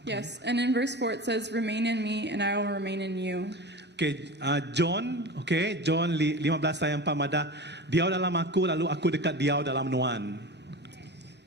Yes, and in verse 4 it says, "Remain in me, and I will remain in you." Okay, John 15 ayat 4 mada, diau dalam aku lalu aku dekat diau dalam Tuhan.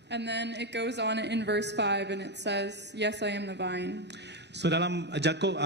And then it goes on in verse 5 and it says, "Yes, I am the vine." So dalam Jakub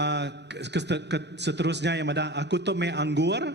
seterusnya yang mada, aku tu me anggur.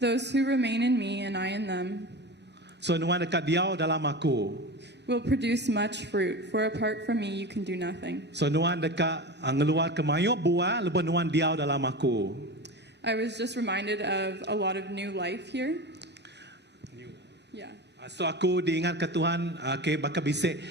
Those who remain in me and I in them So Tuhan dekat diau dalam aku. will produce much fruit, for apart from me you can do nothing. So Tuhan dekat ngeluar kemayuk buah, lepas Tuhan diau dalam aku. I was just reminded of a lot of new life here. Yeah. So aku diingat ke Tuhan, okay, bakal bisik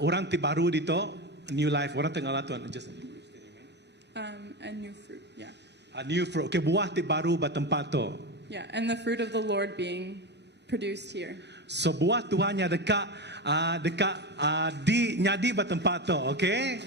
orang baru dito, new life, orang tengah lah Tuhan. Just And new fruit. Yeah. new fruit, okay, buah baru bertempat tu. Yeah. And the fruit of the Lord being produced here. So buah Tuhan yang dekat di nyadi bertempat tu, okay?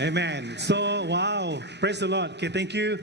Amen. So wow, praise the Lord. Okay, thank you.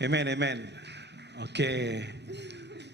Amen, amen. Okay.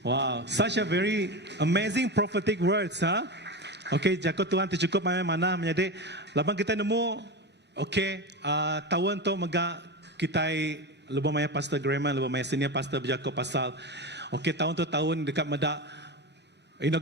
Wow, such a very amazing prophetic words, huh? Okay, Jakub Tuhan tercukup mana menjadi. Laban kita nemu, okay, tahun tu mega kita lebih banyak Pastor Graham, lebih banyak senior Pastor Jakub pasal. Okay, tahun tu tahun dekat meda.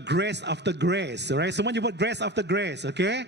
Grace after grace, right? Semua nyebut grace after grace, okay?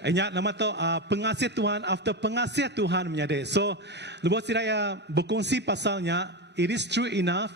Ingat nama tu pengasih Tuhan after pengasih Tuhan menjadi. So, lepas saya berkongsi pasalnya, it is true enough.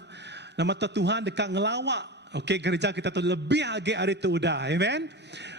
Nama tu Tuhan dekat ngelawak, okay? Gereja kita tu lebih lagi hari tu udah, amen?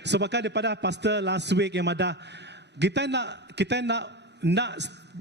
So, bahkan daripada pastor last week yang ada, kita nak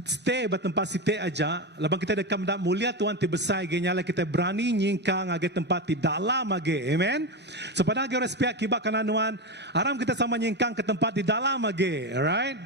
stay bertempat situ aja. Lepas kita dekat mendak mulia Tuhan terbesar genya lah kita berani nyingkang age tempat di dalam age. Amen. So pada age respect kibat kanan Tuhan, aram kita sama nyingkang ke tempat di dalam age. Alright?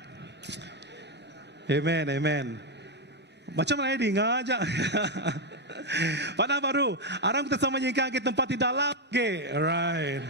Amen, amen. Macam mana dengar aja. Pada baru, aram kita sama nyingkang ke tempat di dalam age. Alright.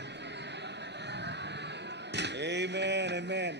Amen, amen.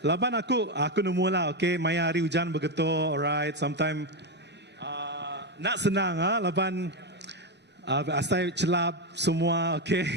Laban aku nemu lah, okay, maya hari hujan begitu, alright, sometimes nak senang, laban asal celap semua, okay.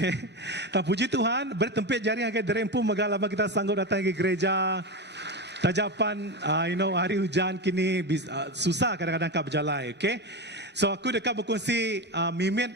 Tak puji Tuhan, bertempik jari agak derempu magal laban kita sanggup datang ke gereja. Tajapan, hari hujan kini susah kadang-kadang kau berjalan, okay. So aku dekat berkongsi mimit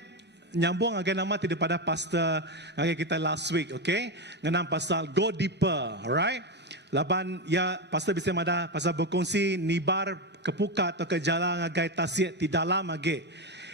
nyambung agak nama tidak pada pastor agak kita last week, okay. Ngenam pasal go deeper, alright. Laban ya pastor bisa mada pasal berkongsi nibar kepukat atau ke jalan agai tasiat di dalam age.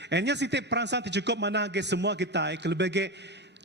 Enya sitik perasaan cukup mana age semua kita kelebih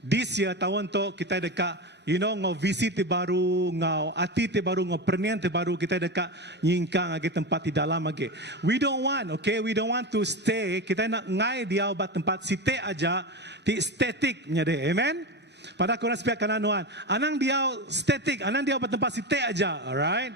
this year tahun tu kita dekat ngau visi baru, ngau ati baru, ngau pernian baru kita dekat nyingkang age tempat di dalam age. We don't want to stay, kita nak ngai dia buat tempat sitik aja di static nya deh. Amen. Pada korang sepiak kanan Tuhan. Anang dia statik, anang dia bertempat sitik aja, alright?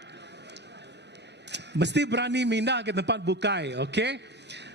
Mesti berani mindah ke tempat bukai, okay?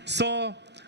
So,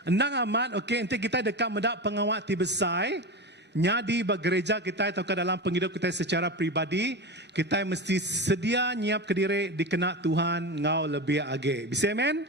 nang amat, okay, nanti kita dekat mendak pengawat ti besar, nyadi bergereja kita atau ke dalam penghidup kita secara pribadi, kita mesti sedia nyiap ke diri dikena Tuhan ngau lebih age. Bisa amen?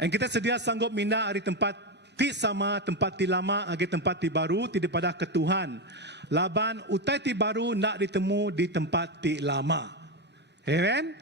Dan kita sedia sanggup mindah hari tempat ti sama tempat ti lama age tempat ti baru ti daripada ke Tuhan. Laban utai ti baru nak ditemu di tempat ti lama. Amen.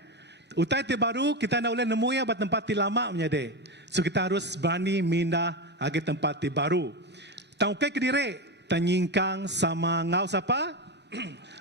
Utai ti baru kita nak boleh nemu ya buat tempat ti lama menjadi. So kita harus berani mindah age tempat ti baru. Tangkai ke diri tanyingkang sama ngau siapa?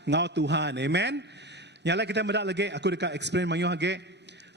Ngau Tuhan. Amen. Nyala kita mendak lagi aku dekat explain manyo age.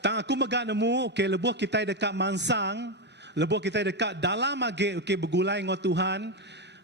Tang aku megak nemu ke lebuh kita dekat mansang. Lebuh kita dekat dalam age, okay, bergulai dengan Tuhan,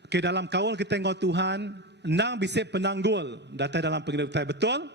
okay, dalam kaul kita dengan Tuhan, nang bisa penanggul datang dalam penghidupan kita, betul?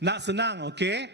Nak senang, okay?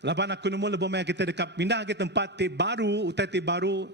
Lapan aku nemu lebuh maya kita dekat pindah ke tempat ti baru, utai ti baru,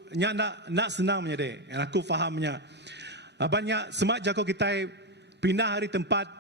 nak senang punya deh, yang aku fahamnya. Lapannya semak jago kita pindah hari tempat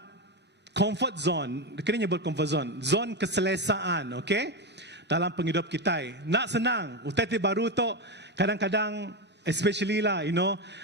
comfort zone, kena nyebut comfort zone, zone keselesaan, okay? Dalam penghidup kita, nak senang, utai ti baru tu kadang-kadang, especially lah,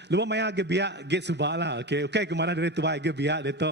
lupa maya age biak, get subak lah, okay, kemana dari tua age biak, itu,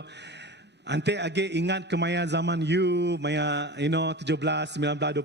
ante age ingat ke maya zaman you, maya, 17, 19, 20,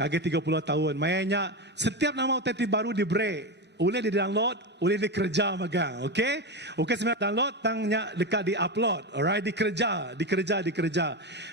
age 30 tahun, mayanya setiap nama utai baru di break, boleh di-download, boleh dikerja magang, okey? Okey, sebenarnya download, tangnya dekat di-upload, alright? Dikerja.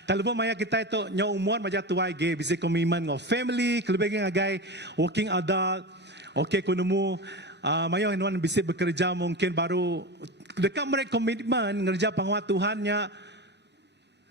Talupun maya kita itu nya umur macam tuai ge, bisa komitmen ngau family, kelebih ngagai working adult, okey, kunemu, maya nuan bisa bekerja mungkin baru, dekat mereka komitmen, ngerja pangwat Tuhannya,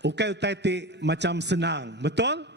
okey, utai ti macam senang, betul?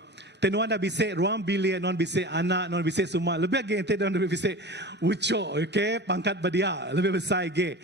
Tenuan dah bisik ruang bilik, nuan bisik anak, nuan bisik semua. Lebih lagi ente nuan bisik ucok, okay? Pangkat berdia, lebih besar lagi.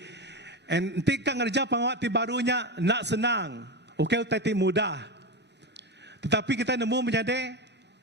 And nanti kan ngerja pangwat ti barunya nak senang. Okay, utai ti mudah. Tetapi kita nemu menjadi,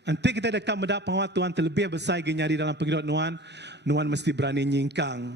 nanti kita dekat mendak pangwat Tuhan terlebih besar lagi nyari dalam penghidupan nuan. Nuan mesti berani nyingkang.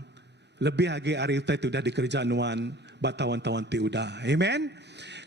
Lebih lagi hari utai tu dah dikerja nuan. Batawan-tawan ti udah. Amen?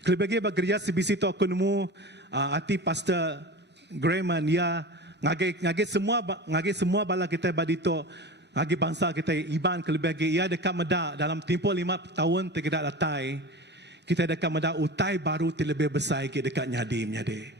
Kelebih lagi bekerja sebisi tu aku nemu hati Pastor Grayman, ya ngagi semua bala kita badito ngagi bangsa kita iban kelebih lagi ia dekat meda dalam tempoh 5 tahun tidak datai kita dekat meda utai baru lebih besar ke dekat nyadi.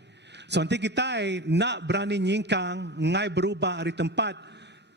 So nanti kita nak berani nyingkang ngai berubah dari tempat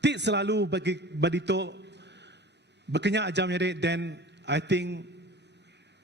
ti selalu bagi badito berkenyak ajam nyadi, then I think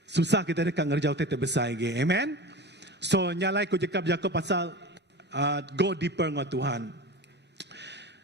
susah kita dekat ngerjau te besar lagi. Amen. So nyalai ko Jacob pasal go deeper dengan Tuhan.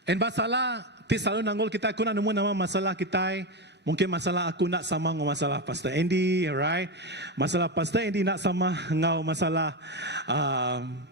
And masalah ti selalu nanggul kita, aku nak nemu nama masalah kita, mungkin masalah aku nak sama dengan masalah Pastor Andy, alright? Masalah Pastor Andy nak sama dengan masalah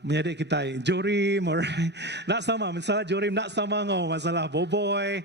menjadi kita Jorim, alright? Nak sama masalah Jorim, nak sama dengan masalah Boboy.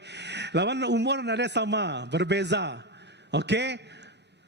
Lawan umur ada sama, berbeza. Okay?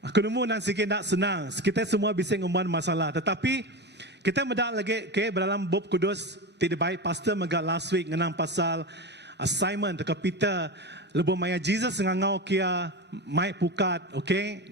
Aku nemu nak sikit nak senang. Kita semua bisa ngumpan masalah, tetapi kita mendak lagi ke dalam Bob Kudus tidak baik pastor mega last week ngenang pasal assignment dekat Peter lebih maya Jesus ngangau kia mai pukat, okey,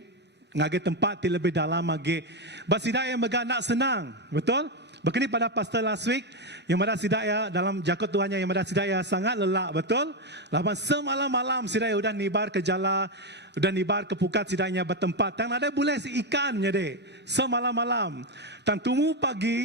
ngage tempat ti lebih dalam lagi. Basida yang mega nak senang, betul? Begini pada pastor last week yang mada sidaya dalam jakut Tuhannya yang mada sidaya sangat lelah, betul? Lapan semalam-malam sidaya udah nibar ke jala, udah nibar ke pukat sidanya bertempat. Tang ada boleh si ikan menjadi semalam-malam. Tang tumu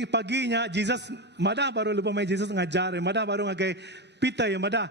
paginya Jesus mada baru lupa mai Jesus ngajar, mada baru ngagai Peter yang mada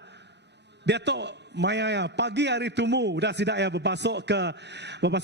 dia tu maya ya pagi hari tumu udah sidak ya berpasok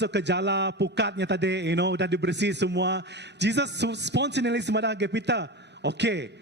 ke jala pukatnya tadi, you know, udah dibersih semua. Jesus spontaneously semada ke Peter, okay,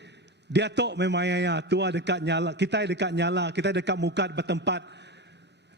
dia tu memaya ya tua dekat nyala, kita dekat mukat bertempat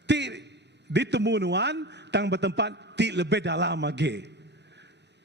ti ditemu nuan tang bertempat ti lebih dalam lagi.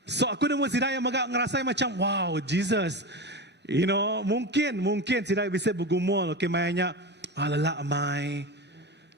So aku nemu sidak yang agak ngerasa macam wow Jesus, you know, mungkin sidak bisa bergumul, okay, mayanya lelah amai.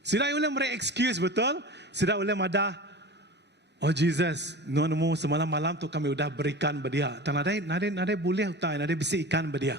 Sidak boleh mere excuse, betul? Sidak boleh madah, oh Jesus, nemu semalam malam tu kami udah berikan bedia. Tak nade boleh utai, nade bisa ikan bedia.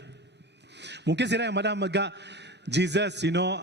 Mungkin sidak yang madah mega Jesus, you know,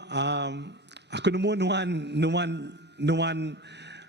aku nemu nuan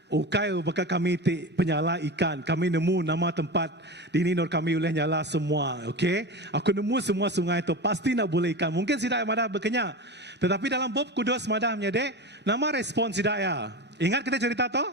ukai baka kami penyala ikan. Kami nemu nama tempat di ini nor kami boleh nyala semua, okey? Aku nemu semua sungai itu pasti nak boleh ikan. Mungkin sidak yang madah berkenyak. Tetapi dalam Bob Kudus madah menyede, nama respon sidak ya. Ingat kita cerita tu?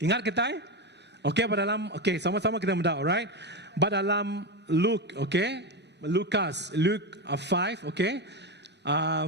Ingat kita? Okey, dalam sama-sama kita madah, alright? Dalam Luke, okey? Luke 5, okey?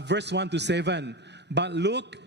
Verse 1 to 7. But Luke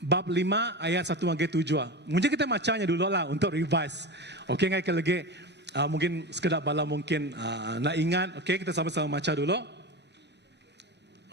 bab 5 ayat 1 sampai 7. Mungkin kita macanya dulu lah untuk revise. Okey, ngai lagi mungkin sekedar bala mungkin nak ingat. Okey, kita sama-sama baca dulu.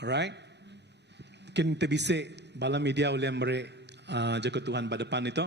Alright. Mungkin kita bisa bala media boleh beri jaga Tuhan pada depan itu.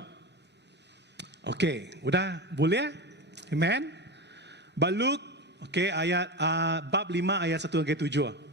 Okey, udah boleh? Amen. Baluk, okey, ayat bab 5 ayat 1 sampai 7.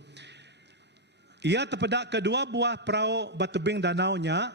Ia terpedak kedua buah perahu bertebing danaunya.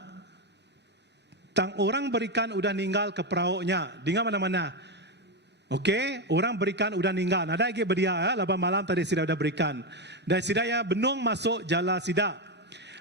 Tang orang berikan udah ninggal ke perahunya. Dengar mana-mana. Okey, orang berikan udah ninggal. Ada lagi berdia ya, 8 malam tadi sida udah berikan. Dan sida ya benung masuk jala sida.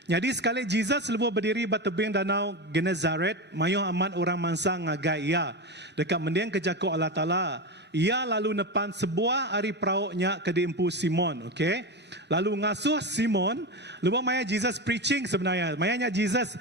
Jadi sekali Jesus lebu berdiri bertebing danau Genezaret, mayung aman orang mangsa ngagai ia dekat mendiang kejaku Allah Taala. Ia lalu nepan sebuah ari perahunya ke diempu Simon, okey? Lalu ngasuh Simon, lepas maya Jesus preaching sebenarnya. Mayanya Jesus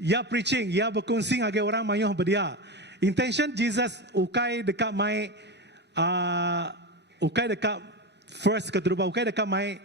ia preaching, ia berkongsi ngagai orang mayung berdia. Intention Jesus ukai dekat mai ukai dekat first kedua ukai dekat mai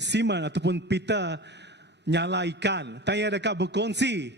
Simon ataupun Peter nyala ikan. Tanya dekat berkongsi.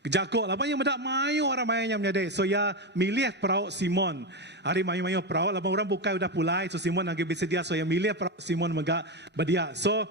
Jakok lah. Yang mendak mayu orang mayanya menyadek. So ya milih perahu Simon. Hari mayu-mayu perahu. Lepas orang bukai udah pulai. So Simon lagi bersedia. So ya milih perahu Simon megak berdia. So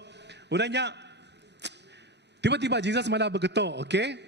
udahnya tiba-tiba Jesus malah bergetok. Okay.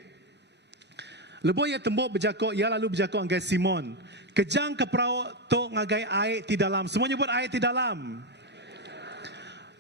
Lepas ia tembok berjakok. Ia lalu berjakok dengan Simon. Kejang ke perahu tu ngagai air di dalam. Semua nyebut air di dalam.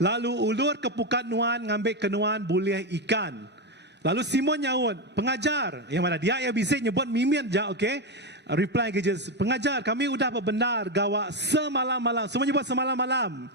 Lalu ulur ke pukat nuan, ngambil kenuan, boleh ikan. Lalu Simon nyaut, pengajar. Yang mana dia bisik nyebut mimin je, okay? Reply ke Jesus, pengajar, kami udah berbenar gawak semalam-malam. Semua nyebut semalam-malam.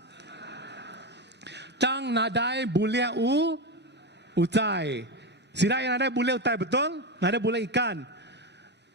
Tang nadai boleh utai. Sida yang nadai boleh utai, betul? Nadai boleh ikan.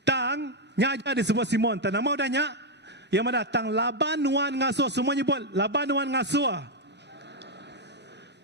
Tang, nyaja disebut Simon. Tak nama udah nyak. Yang mana tang laban nuan ngasuh. Semua nyebut laban nuan ngasuh.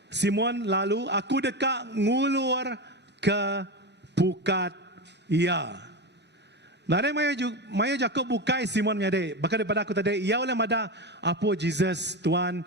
Simon lalu aku dekat ngulur ke pukat ia. Nare mayo Jakob bukai Simon nyade. Bahkan daripada aku tadi, ia oleh mada apa Jesus Tuhan,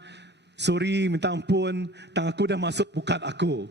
sorry minta ampun, tang aku dah masuk pukat aku.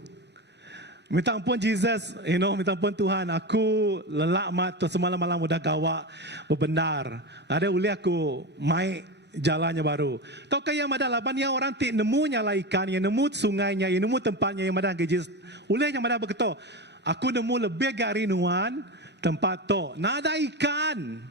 Minta ampun Jesus, minta ampun Tuhan, aku lelak mat semalam-malam udah gawak berbenar. Nare oleh aku mai jalannya baru. Tahu kaya mada laban yang orang tik nemu nyala ikan, yang nemu sungainya, yang nemu tempatnya yang mada gejis. Uleh yang mada berkata, aku nemu lebih gari nuan tempat to. Nada ikan.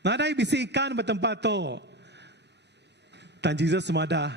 Nada bisi ikan bertempat to. Dan Jesus mada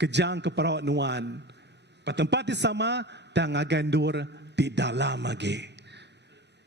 kejang ke perahu nuan. Bertempat di sama dan ngagendur di dalam lagi.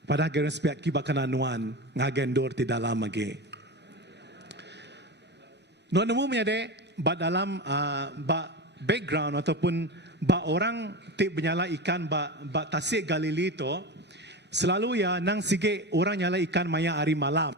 Pada geran spiat kibak kena nuan ngagendur di dalam lagi. Nuan nemu menyadek dalam background ataupun orang tik menyala ikan tasik Galili itu selalu ya nang sige orang nyala ikan maya hari malam.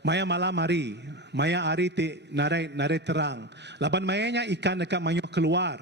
Maya malam hari. Maya hari tik narai terang. Lapan mayanya ikan dekat mayok keluar.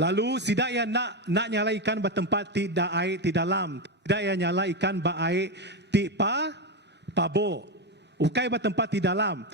Lalu sidak ya nak nyala ikan bertempat tidak air di dalam. Tidak ya nyala ikan air ti pabo. Ukai bertempat di dalam.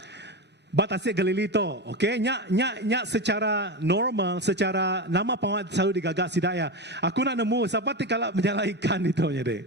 Batasnya Galili tu, okay? Nyak secara normal, secara nama penguat selalu digagak sidaya. Aku nak nemu siapa ti kalau menyala ikan itu nya deh.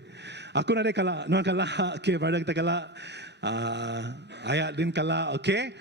Aku nak deh kalau okay, brother kita kalau ayat din kalau, okay?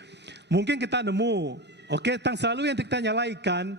Mungkin kita nemu, okay? Tang selalu yang kita nyala ikan,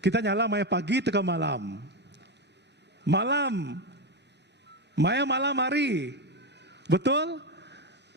kita nyala maya pagi teka malam. Maya malam hari, betul?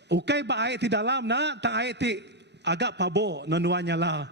Okay, air di dalam na, tang air ti agak pabo nonuannya lah.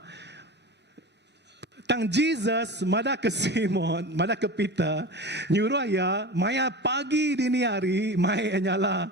Tang Jesus mada ke Simon, mada ke Peter, nyuruh ya maya pagi dini hari maya nyala,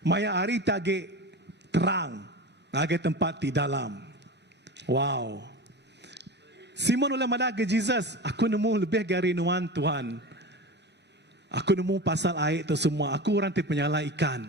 maya hari tage terang, age tempat di dalam. Wow. Simon oleh mada ke Jesus, aku nemu lebih dari nuan Tuhan. Aku nemu pasal air itu semua. Aku orang ti penyala ikan.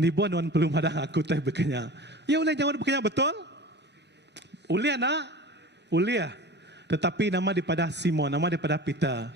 Ni buat nuan belum ada aku teh berkenya. Ya boleh jangan berkenya betul? Ulia nak? Ulia. Tetapi nama daripada Simon, nama daripada Peter.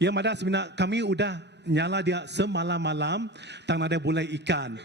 Ya mada sebenarnya kami udah nyala dia semalam-malam tang ada bulai ikan.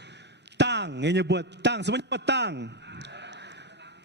Tang, yang nyebut tang, semua nyebut tang.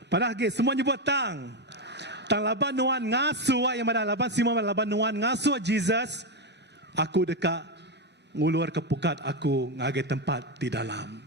Pada lagi semua nyebut tang. Tang laban nuan ngasuh yang mada laban Simon laban nuan ngasuh Jesus. Aku dekat ngulur ke pukat aku ngage tempat di dalam.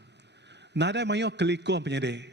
Nada mayo keliko penyede.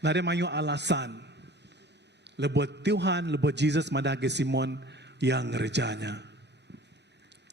Nada mayo alasan. Lebut Tuhan, lebut Jesus madage Simon yang ngerjanya.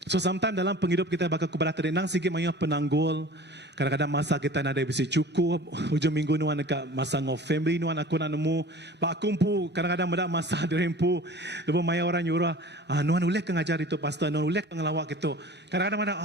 So sometimes dalam penghidup kita bakal kepada terenang sikit mayo penanggul. Kadang-kadang masa kita nada bisa cukup. Hujung minggu nuan dekat masa ngau family nuan aku nak nemu. Bak kumpu kadang-kadang ada masa dirempu. Lepas maya orang nyuruh, nuan ulek ke ngajar itu pastor, nuan ulek ke ngelawak itu. Kadang-kadang ada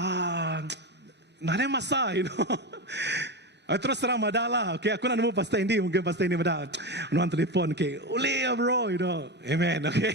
nada masa you know. Terus terang madalah. Okay, aku nak nemu pastor Indi, mungkin pastor Indi madah. Nuan telefon, okay, uli ya bro, you know. Amen. Okay.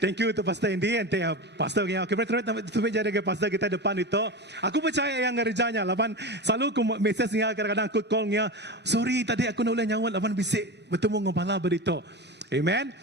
Thank you to pastor Indi and pastor yang okay, terus jadi ke pastor kita depan itu. Aku percaya yang ngerjanya. Laban selalu aku message nya kadang-kadang aku call nya. Sorry tadi aku nak ulang nyawat laban bisik bertemu ngopala berito. Amen.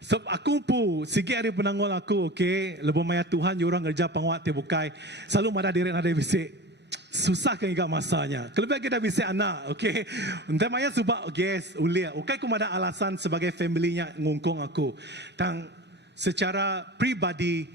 So aku pu sikit hari penanggul aku, okay, lebih maya Tuhan orang kerja penguat terbukai. Selalu ada direk ada bisik. Susah kan juga masanya. Kelebih kita bisa anak, okay. Entah maya sebab yes, ulia. Okay, aku ada alasan sebagai family-nya ngungkung aku. Tang secara pribadi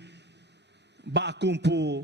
ba aku pu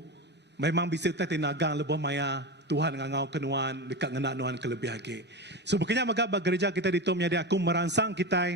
memang bisa tati nagang lebih maya Tuhan ngangau kenuan dekat ngena nuan kelebih lagi. So bekenya magak ba gereja kita di tom jadi aku merangsang kita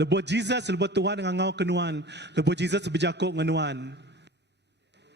lebih Jesus lebih Tuhan ngangau kenuan lebih Jesus berjakok ngenuan.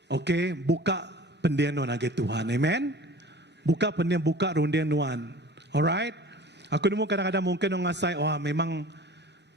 Okay, buka pendian nuan age Tuhan. Amen. Buka pendian buka rundian nuan. Alright. Aku nemu kadang-kadang mungkin orang ngasai memang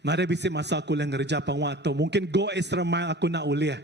nada bisa masa aku yang ngerja pangwato. Mungkin go extra mile aku nak uliah.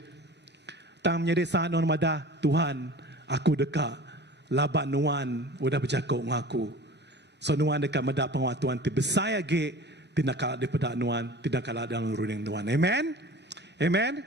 Tang menjadi saat non mada Tuhan aku dekat laban nuan udah berjakok ngaku. So nuan dekat mada pangwatuan ti besaya ge tidak kalah daripada nuan, tidak kalah dalam runing nuan. Amen. Amen.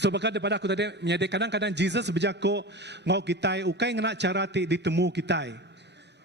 So bakal daripada aku tadi menjadi kadang-kadang Jesus berjakok ngau kita ukai ngena cara ti ditemu kita.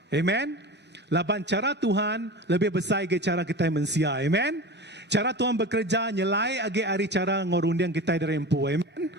Amen. Laban cara Tuhan lebih besar ke cara kita mensia. Amen. Cara Tuhan bekerja nyelai age hari cara ngorundiang kita dari empu. Amen.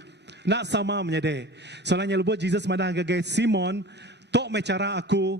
Nak sama menjadi. Soalnya lebuh Jesus madah age Simon tok me cara aku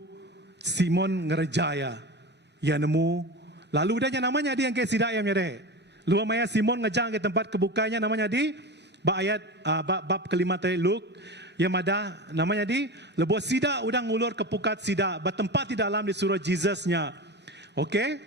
Simon ngerejaya. Ya nemu. Lalu udahnya namanya dia yang ke sidak yang menjadi. Luar maya Simon ngejang ke tempat kebukanya namanya di ayat bab kelima tadi Luke yang ada namanya di lebuh sida udang ngulur ke pukat sida bertempat di dalam di surah Jesusnya. Okey.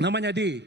Namanya di.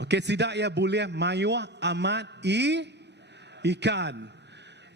Okey, sida ya boleh mayu amat ikan.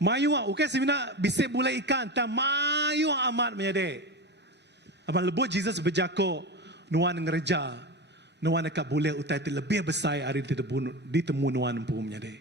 Mayu okey sebenarnya bisa boleh ikan tak mayu amat menjadi. Apa lebuh Jesus berjako nuan ngereja. Nuan dekat boleh utai lebih besar hari ditemu nuan pun menjadi.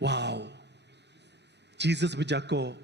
Wow. Jesus berjako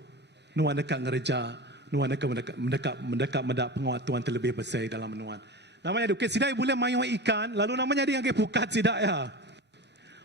nuan dekat ngereja, nuan dekat mendekat penguatuan terlebih besar dalam nuan. Namanya dia, sidai boleh mayu ikan, lalu namanya dia yang pukat sidak ya.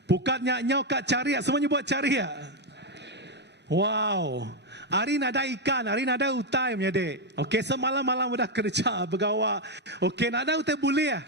Pukatnya nyau kat cari, semuanya buat cari ya. Wow. Hari nada ikan, hari nada utai menjadi. Okey, semalam-malam udah kerja bergawa. Okey, nada utai boleh ya.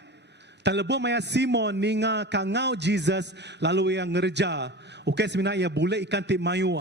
Terlebuh maya Simon ninga kangau Jesus lalu yang ngerja. Okey sebenarnya ia boleh ikan tip mayu.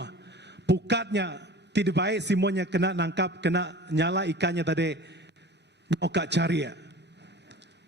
Pukatnya tidak baik Simonnya kena nangkap, kena nyala ikannya tadi. Nyokat cari ya.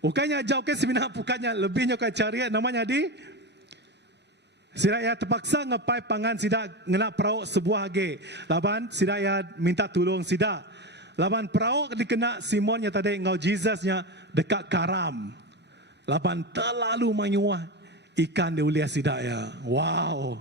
Okeynya jauh ke sebenarnya pukatnya lebih nyokat cari ya. Namanya di sidak ya terpaksa ngepai pangan sidak ngena perauk sebuah age. Laban sidak ya minta tolong sidak. Laban perauk dikena Simonnya tadi ngau Jesusnya dekat karam. Lapan terlalu manyuah ikan diuliah sidak ya. Wow.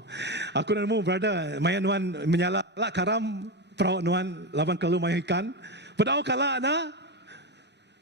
Aku nemu brother, maya nuan menyala karam perauk nuan lapan kalau mayu ikan. Padahal kala na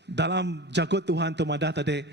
dalam jagot Tuhan tu madah tadi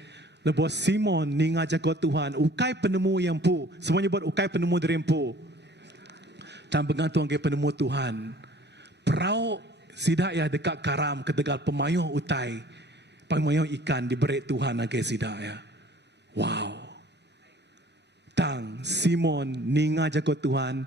lebuh Simon ninga jagot Tuhan ukai penemu yang pu. Semuanya buat ukai penemu dari empu. Dan bergantung ke penemu Tuhan. Perauk sidak ya dekat karam ketegal pemayuh utai. Pemayu ikan diberi Tuhan agai sidak ya. Wow. Tang Simon ninga jago Tuhan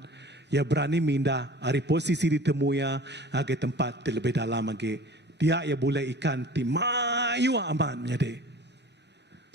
ya berani minda hari posisi ditemu ya agai tempat terlebih dalam agai dia ya boleh ikan ti mayu aman menjadi.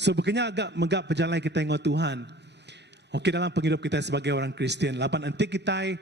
So bekenya agak megap perjalanan kita tengok Tuhan. Okey dalam penghidup kita sebagai orang Kristian. Lapan nanti kita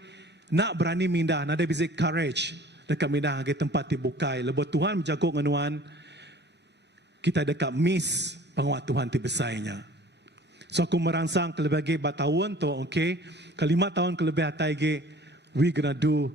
nak berani minda, nak ada bisa courage dekat minda agai tempat dibukai. Lebih Tuhan menjaga ngenuan kita dekat miss penguat Tuhan ti besarnya. So aku merangsang kelebih tahun tu, okay, ke 5 tahun kelebih atai ge, we gonna do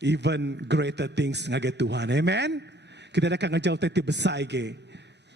even greater things ngage Tuhan. Amen. Kita dekat ngejauh ti besar ge.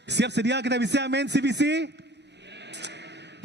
Siap sedia kita bisa amen CBC?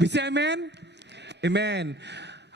Bisa amen? Amen.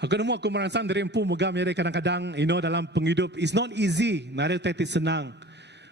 Aku merangsang dari empu megam ya kadang-kadang dalam penghidup it's not easy, nare teti senang.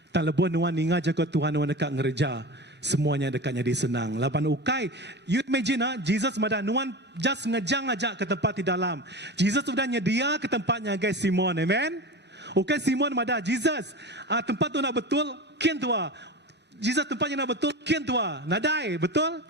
Tak lebuh nuan ninga jaga Tuhan nuan dekat ngereja. Semuanya dekatnya disenang. Lapan ukai. You imagine Jesus mada nuan just ngejang aja ke tempat di dalam. Jesus sudah nyedia ke tempatnya guys Simon. Amen. Ukai Simon mada Jesus. Tempat tu nak betul kian tua. Jesus tempatnya nak betul kian tua. Nadai betul.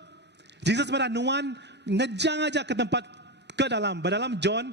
Jesus mada nuan ngejang aja ke tempat ke dalam. Dalam John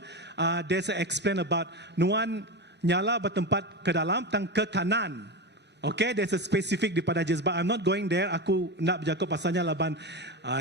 there's a explain about nuan nyala bertempat ke dalam tang ke kanan. Okay, there's a specific daripada Jesus, but I'm not going there. Aku nak bercakap pasalnya laban.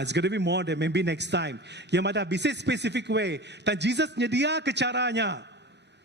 It's going to be more than maybe next time. Yang ada bisa specific way. Dan Jesus nyedia ke caranya.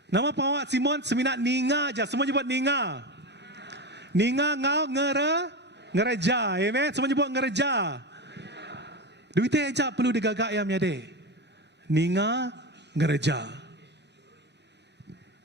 Nama pawak Simon seminat ninga aja. Semua nyebut ninga. Ninga ngau ngereja. Amen. Semua nyebut ngereja. Duitnya aja perlu digagak ya miade. Ninga ngereja.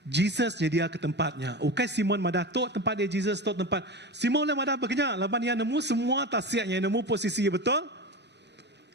Jesus nyedia ke tempatnya. Ukai Simon madah tok tempat dia Jesus tok tempat. Simon le madah berkenyak. Laban dia nemu semua tasiaknya, nemu posisi betul.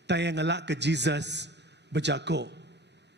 Tak yang ngelak ke Jesus berjakok.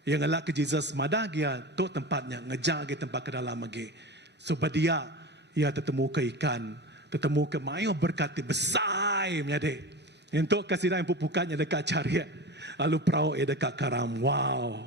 Yang ngelak ke Jesus madah dia tok tempatnya, ngejar ke tempat ke dalam lagi. So dia tertemu ke ikan, tertemu ke mayo berkati besar menyade. Untuk kasih dah yang pupukatnya dekat chariot. Lalu perahu dekat karam. Wow.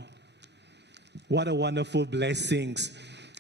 What a wonderful blessings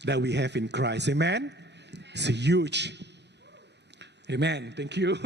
that we have in Christ. Amen. It's huge. Amen. Thank you.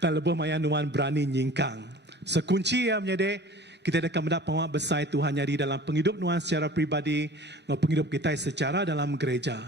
Dan lebih maya nuan berani nyingkang. Sekunci ya menyade, kita akan mendapat penguat besar Tuhan nyari dalam penghidup nuan secara pribadi, maupun penghidup kita secara dalam gereja.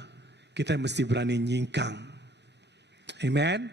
Kita mesti berani nyingkang. Amen.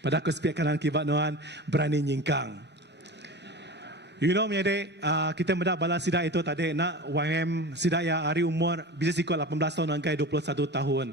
Pada kesepiak kanan kibat nuan berani nyingkang. You know menyade, kita mendapat balas sidak itu tadi nak YM sidak ya hari umur bisa ikut 18 tahun angkai 21 tahun.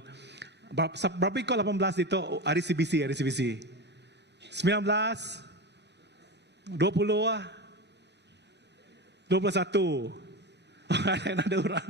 Berapa ikut 18 itu hari CBC? 19 20 21 ada orang.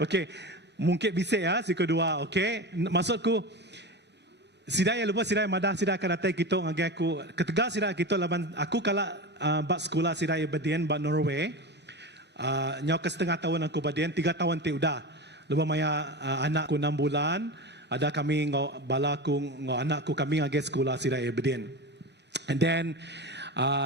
Okey, mungkin bisa ya si kedua. Okey, maksudku sidai lupa sidai madah sidai akan datang kita ngagai aku ketiga sidai kita laban aku kala bak sekolah sidai badian bak Norway nyok ke setengah tahun aku badian 3 tahun ti udah lupa maya anakku 6 bulan ada kami balaku anakku kami ngagai sekolah sidai badian and then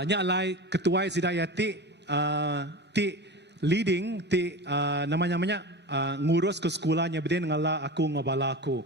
nyalai ketua sidai ti leading ti namanya ngurus ke sekolahnya badian ngala aku ngabalaku.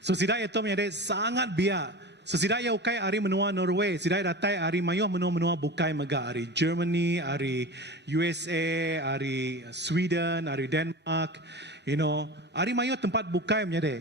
So sidai itu menjadi sangat biak. So sidai ya ukai hari menua Norway, sidai datai hari mayuh menua bukai mega hari Germany, hari USA, hari Sweden, hari Denmark, you know, hari mayuh tempat bukai menjadi.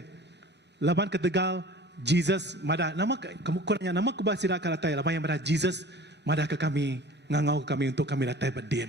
Laban ketegal Jesus madah nama kamu kurangnya nama kubah sidai kalatai laban yang madah Jesus madah ke kami ngangau ke kami untuk kami datai berdin.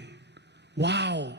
Wow.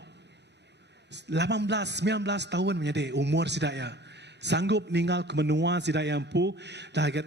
18, 19 tahun menjadi umur sidai ya. Sanggup ninggal ke menua sidaya empu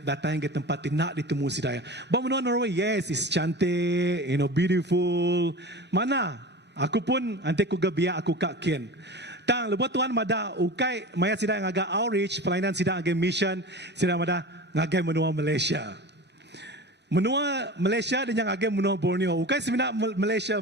datang ke tempat tidak ditemu sidaya. Bahawa menua Norway, yes, it's cantik, you know, beautiful. Mana? Aku pun nanti aku gebiak aku kakin. Tang lepas tuan mada ukai maya sidaya ngaga outreach pelayanan sidaya ngaga mission sidaya mada ngaga menua Malaysia. Menua Malaysia dan yang agak menua Borneo. Ukai sebenarnya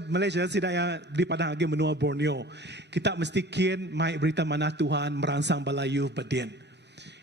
Malaysia sidaya di padang agak menua Borneo. Kita mesti kian mai berita mana Tuhan merangsang balayu pedin.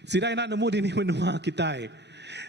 Sidaya nak nemu di ni menua kita.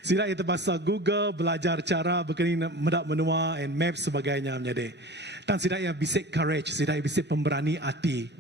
Sidaya terpaksa Google belajar cara berkini mendak menua and map sebagainya menjadi. Dan sidaya bisik courage, sidaya bisik pemberani hati.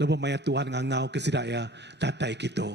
Lepas maya Tuhan ngangau ke sidaya tatai kita.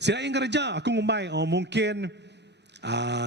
Sidaya yang kerja aku ngumbai mungkin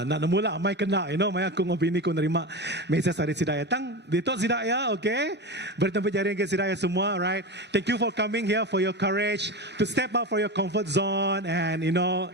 nak namula mai kena you know mai aku ngobini ko nerima mesej dari sidaya tang dito sidaya okay bertemu jari ke sidaya semua right thank you for coming here for your courage to step out for your comfort zone and you know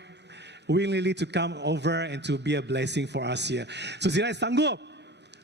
willingly to come over and to be a blessing for us here so sidaya sanggup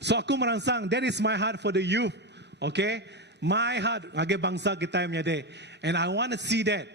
so aku merangsang that is my heart for the youth okay my heart age bangsa kita menyade and I want to see that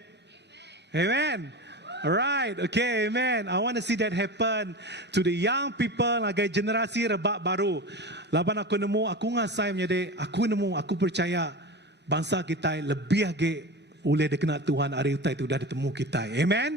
amen. Alright, okay, amen. I want to see that happen to the young people, lagi generasi rebak baru. Laban aku nemu, aku ngasai menyade, aku nemu, aku percaya bangsa kita lebih lagi oleh dikenal Tuhan hari itu dah ditemu kita. Amen.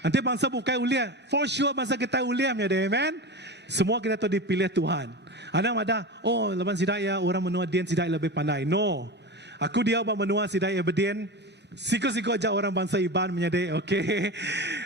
Nanti bangsa bukai ulia, for sure bangsa kita ulia menyade, amen. Semua kita tu dipilih Tuhan. Ada, oh, laban sidaya orang menua dian sidaya lebih pandai. No, aku dia abang menua sidaya berdian. Siko-siko aja orang bangsa Iban menyadai, okay.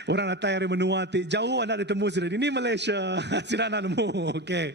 Orang datang dari menua, jauh anak ditemu sudah. Ini Malaysia, sudah nak nemu, okay.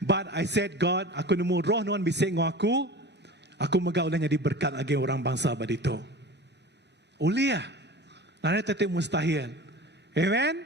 But I said, God, aku nemu roh nuan bisik dengan aku megah ulah jadi berkat lagi orang bangsa badito. Ulia, nana tetap mustahil. Amen.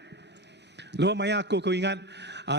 Lupa maya aku ingat,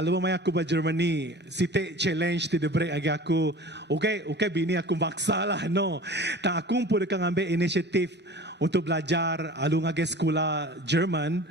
lupa maya aku di Germany, site challenge di break lagi aku, okay bini aku maksa lah, no. Tak aku pun dekat ambil inisiatif untuk belajar, alung lagi sekolah Jerman.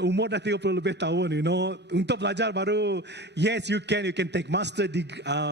Umur dah 30 lebih tahun, you know. Untuk belajar baru, yes you can take master,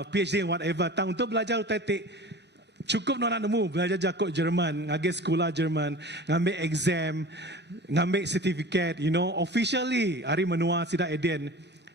PhD and whatever. Tak untuk belajar take cukup nak nemu belajar jakok Jerman, ngage sekolah Jerman, ngambil exam, ngambil certificate, you know, officially hari menua sidak edin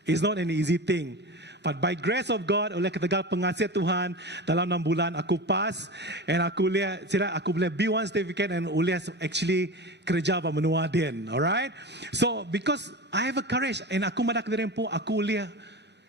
It's not an easy thing. But by grace of God, oleh ketegal pengasihat Tuhan, dalam 6 bulan aku pass, and aku boleh B1 certificate and boleh actually kerja menua din. Alright? So because I have a courage, and aku madak derempu, aku boleh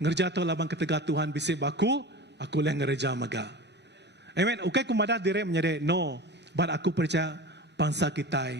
ngerja tu labang ketegal Tuhan bisip aku boleh ngerja maga. Amen. Okay, aku madak direm menyade, no. But aku percaya bangsa kita,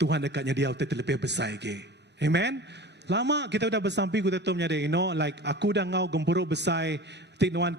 Tuhan dekatnya dia terlebih besar lagi. Amen. Lama kita dah bersampai kita tu menyade, like aku dah ngau gempuruk besar, tiknuan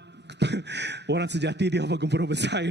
orang sejati dia apa gempuruk besar,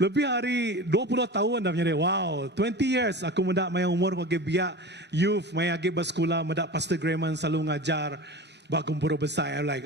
Lebih hari 20 tahun dah menyade, wow, 20 years aku mendak maya umur bagi biak youth, maya agi bersekolah, mendak Pastor Grayman selalu ngajar, bak gempuruk besar, like,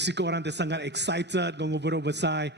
siko orang tu sangat excited, gempuruk besar.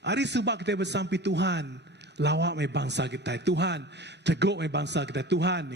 Hari sebab kita bersampai Tuhan, lawak mai bangsa kita, Tuhan, teguk mai bangsa kita, Tuhan,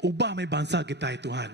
ubah mai bangsa kita, Tuhan.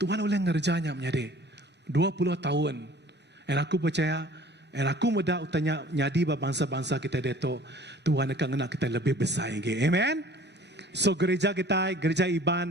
Tuhan boleh ngerjanya menyade 20 tahun. Dan aku percaya, dan aku muda utanya nyadi bangsa-bangsa kita deto, Tuhan akan nak kita lebih besar lagi. Amen. So gereja kita, gereja Iban,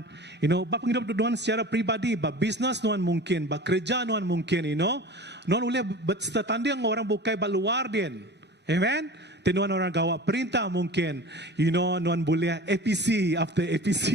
bapa hidup Tuhan secara pribadi, bapa bisnes Tuhan mungkin, bapa kerja Tuhan mungkin, Tuhan boleh bertanding orang bukai bapa luar din. Amen. Tenuan orang gawa perintah mungkin, Tuhan boleh APC after APC,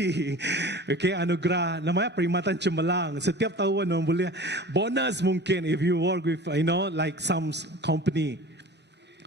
okay, anugerah, namanya perkhidmatan cemerlang. Setiap tahun Tuhan boleh bonus mungkin if you work with, like some company.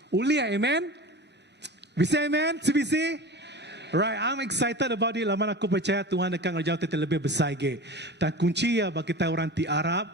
Ulia, amen. Bisa amen, CBC. Right, I'm excited about it. Lama aku percaya Tuhan akan ngerjau kita lebih besar lagi. Dan kunci ya bagi kita orang ti Arab,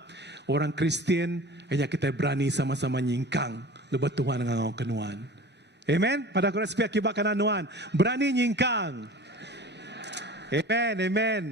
orang Kristian, hanya kita berani sama-sama nyingkang lebat Tuhan dengan kenuan. Amen. Pada korang sepiak kibat kanan Tuhan, berani nyingkang. Amen, amen.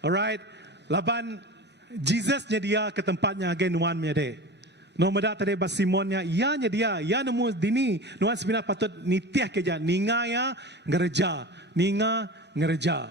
Alright, laban Jesus dia ke tempatnya again Tuhan menyade. No medak tadi bas Simonnya, ianya dia, ia nemu dini. Tuhan sebenarnya patut nitiah keja, ninga ya ngereja, ninga ngereja.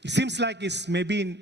It seems like it's maybe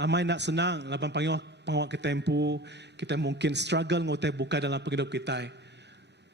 amai nak senang, laban pangawak kita tempu, kita mungkin struggle ngotai buka dalam penghidup kita.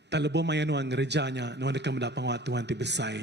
Talabo maya nuan ngerejanya, nuan akan mendapat waktu Tuhan ti besar.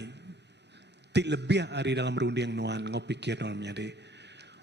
Tik lebih hari dalam runding nuan ngopikir nuan menyade.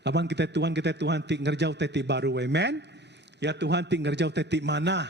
Laban kita Tuhan ti ngerjau ti baru, amen. Ya Tuhan ti ngerjau ti mana,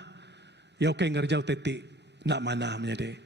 ya okay ngerjau ti nak mana menyade.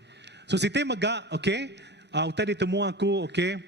So siti mega, okay. Utai ditemu aku, okay.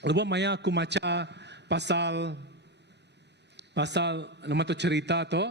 Labo maya aku maca pasal nama tu cerita tu.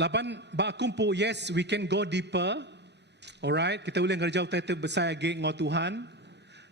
Laban ba kumpu, yes, we can go deeper. Alright, kita boleh ngerjau tete besar lagi ngau Tuhan.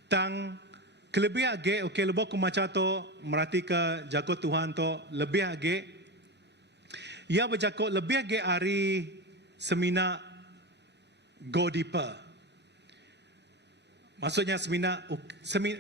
Tang kelebih lagi, okay, lebih aku macam tu merhati ke jago Tuhan tu lebih lagi. Ia berjago lebih lagi hari seminar go deeper. Maksudnya seminar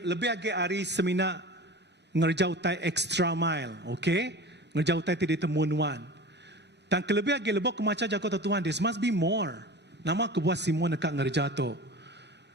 lebih lagi hari seminar ngerjau tai extra mile, okay? Ngerjau tai tidak temuan. Dan kelebih lagi lebih aku macam jago Tuhan, this must be more. Nama aku buat Simon dekat ngerja tu.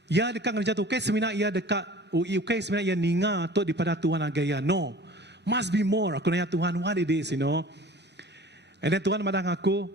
Ya dekat ngerja tu, okay seminar ia dekat, okay seminar ia ninga tu daripada Tuhan agaya. No, must be more. Aku nanya Tuhan, what it is, And then Tuhan madang aku,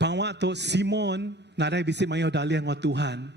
pangwa tu Simon nadai bisik mayo dalih ngau Tuhan.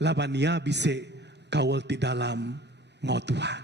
Laban ia bisik kawal ti dalam ngau Tuhan.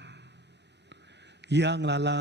Yang lala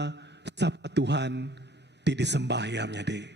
sapa Tuhan tidak disembah ya menyade.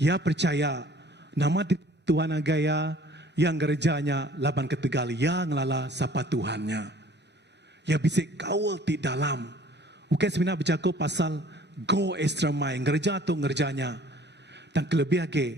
Ya percaya nama Tuhan agaya yang gerejanya laban ketegal yang lala sapa Tuhannya. Ya bisik kawal ti dalam. Bukan sebenarnya bercakap pasal go extra mile gereja tu gerejanya. Dan kelebih lagi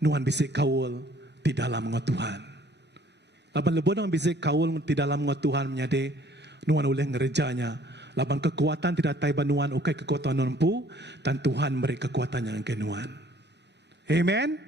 nuan bisik kawal ti dalam ngau Tuhan. Laban lebih nuan bisik kawal ti dalam ngau Tuhan menyade nuan oleh gerejanya. Labang kekuatan tidak tai banuan ukai kekuatan nompu dan Tuhan beri kekuatan yang kenuan. Amen.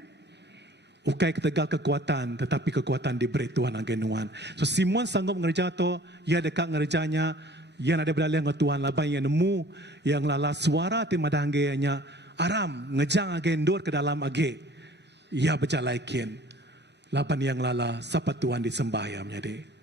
Ukai ketegal kekuatan tetapi kekuatan diberi Tuhan yang kenuan. So Simon sanggup ngerja tu, ia dekat ngerjanya, ia ada beralih dengan Tuhan labang ia nemu yang lala suara ti madanggenya aram ngejang agendur ke dalam age. Ia berjalaikin. Laban yang lala sapa Tuhan disembahyamnya deh.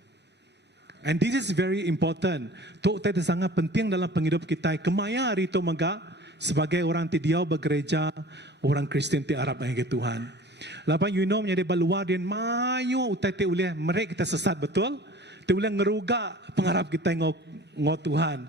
And this is very important. Tok tadi sangat penting dalam penghidup kita. Kemaya hari itu mega sebagai orang ti diau bergereja, orang Kristen ti Arab yang ke Tuhan. Lapan you know menjadi baluar dia mayu utai te uleh merek kita sesat betul. Te uleh ngeruga pengharap kita ngo Tuhan.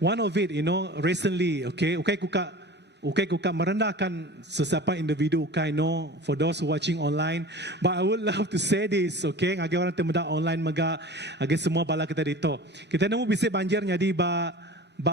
One of it, you know, recently, okay kuka merendahkan sesiapa individu ukai no for those who watching online, but I would love to say this, okay, ngage orang temeda online maga age semua bala kita dito. Kita nemu bisi banjir nyadi ba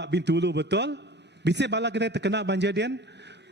Bintulu betul? Bisi bala kita terkena banjir dian.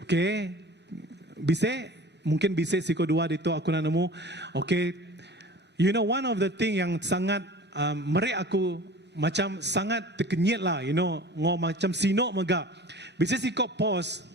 Okay. Mungkin bisi siko dua dito aku nak nemu. Okay. You know, one of the thing yang sangat merek aku macam sangat terkenyit lah, you know, macam sinok maga. Bisa siko post,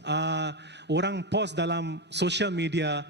orang post dalam social media,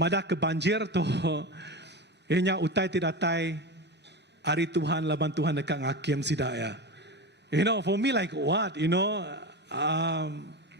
mada ke banjir tu, ianya utai tidak tai, hari Tuhan laban Tuhan dekat ngakim sidaya. You know, for me like what, you know,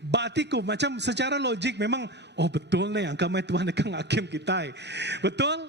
batiku macam secara logik memang, oh betul ni, angka mai Tuhan dekat ngakim kita. Betul?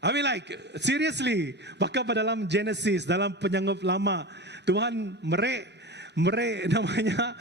I mean like, seriously, bahkan pada dalam Genesis, dalam penyanggup lama, Tuhan merek namanya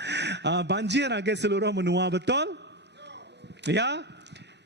banjir agar seluruh menua, betul? Ya?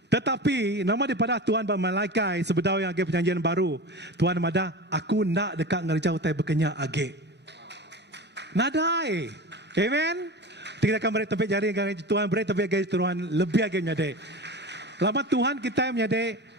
Tetapi, nama daripada Tuhan bermalaikai sebedau yang agar perjanjian baru, Tuhan mada, aku nak dekat ngerja utai berkenyak agar. Nadai. Amen? Kita akan beri tepik jari agar Tuhan beri tepik agar Tuhan lebih agar menyadai. Lama Tuhan kita menyadai,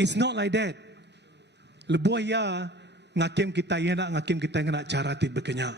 it's not like that. Lebuh ya ngakim kita ya nak ngakim kita nak cara ti berkenyak.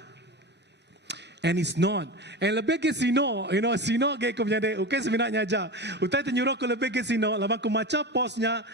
And it's not. And lebih ke sino, you know, sino ke aku menyadai. Okay sebenarnya aja. Utai ternyuruh ke lebih ke sino. Lama aku maca postnya,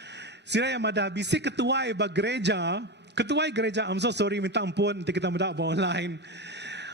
sira yang mada bisi ketua gereja. I'm so sorry, minta ampun. Nanti kita mada online.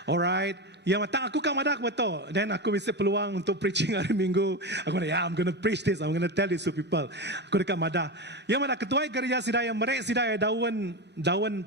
Alright. Yang matang aku kan madak betul. Dan aku bisa peluang untuk preaching hari Minggu. Aku nak, I'm going to preach this. I'm going to tell this to people. Aku dekat madak. Yang mana ketua gereja sidaya merek sidaya daun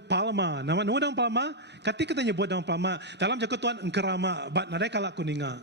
palma. Nama daun palma? Ketika kita nyebut daun palma, dalam jago Tuhan engkerama, but nadai kalak kuninga.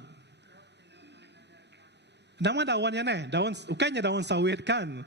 Nama daunnya ne? Daun, bukannya daun sawit kan?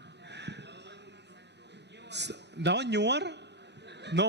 Daun nyur? No.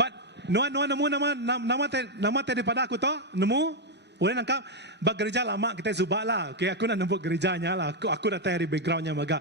But Nuan nemu nama daripada aku tu nemu. Boleh nangkap bag gereja lama kita subak lah. Okay, aku nak nemu gerejanya lah. Aku dah tahu dari backgroundnya maga.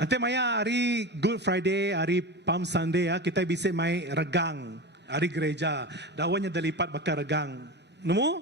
Ante maya hari Good Friday, hari Palm Sunday ya kita bisa mai regang hari gereja. Daunnya dilipat bakar regang. Nemu?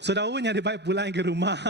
So daunnya dibaik pulang ke rumah.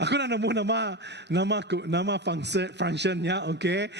Aku nak nemu nama functionnya. Okay.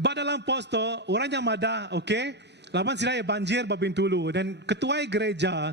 Ba dalam post tu orangnya mada. Okay. Lapan sidaya banjir Bintulu dan ketua gereja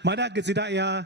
mada ke sidaya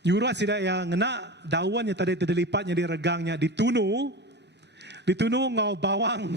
yura sidaya ngena daun yang tadi terlipatnya di regangnya ditunu ngau bawang.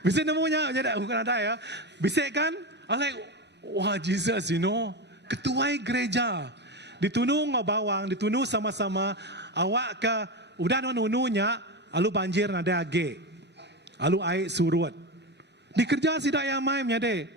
Bisa nemunya jadi bukan ada ya. Bisa kan? Like wah Jesus, you know, ketua gereja ditunu ngau bawang, ditunu sama-sama awak ke udah nununya alu banjir nada age. Alu air surut. Dikerja sidak yang main menyadai.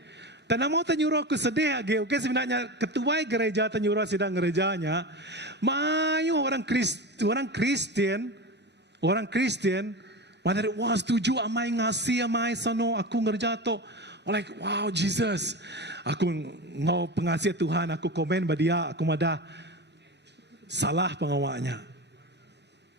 Tak nak mau ternyuruh ke sedih lagi. Okay, sebenarnya ketua gereja ternyuruh sidak gerejanya. Mayu orang Kristian. Mana wah setuju amai ngasih amai sano aku ngerja tu. Like wow Jesus. Aku ngau pengasih Tuhan. Aku komen pada dia. Aku mada salah pengawaknya.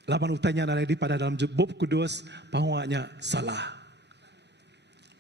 Lapan utanya nanti pada dalam bab kudus pengawaknya salah.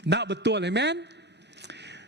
Nak betul, amen?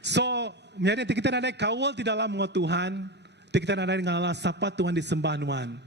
So, menjadi kita nak ada kawal di dalam mengat Tuhan, kita nak ada ngalah siapa Tuhan disembah nuan.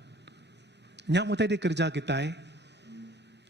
Nyak mutai di kerja kita.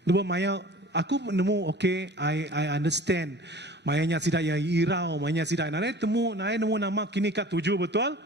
Lupa maya, aku nemu, okay, I understand. Mayanya sidak ya irau, mayanya sidak nak nemu nama kini kat 7 betul.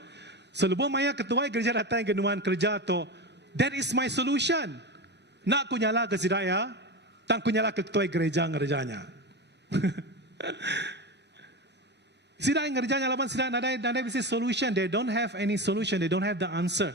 So, lupa maya ketua gereja datang ke nuan kerja tu. That is my solution. Nak ku nyala ke sidak ya, tak ku nyala ke ketua gerejanya. Sidai ngerjanya laban sidai nadai bisa solution. They don't have any solution. They don't have the answer.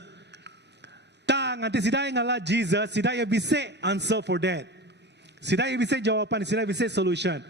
Tang nanti sidai ngalah Jesus, sidai ya bisa answer for that. Sidai ya bisa jawapan, sidai bisa solution.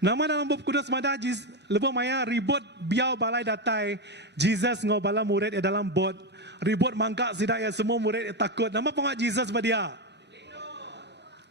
Nama dalam bab kudus mada lebih maya ribut biau balai datai Jesus ngobala murid ya dalam bot ribut mangkak sidai ya semua murid ya takut. Nama pengat Jesus badia.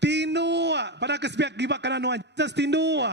Tindu pada kesepiak gibak kanan nuan Jesus tindu.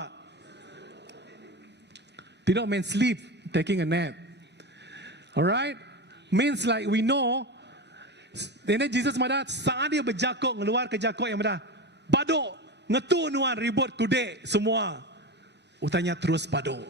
Tidak mean sleep, taking a nap. Alright? Means like we know Then Jesus madah saat dia berjakok keluar ke jakok yang madah badok ngetu nuan ribut kude semua. Utanya terus badok.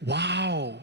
Wow.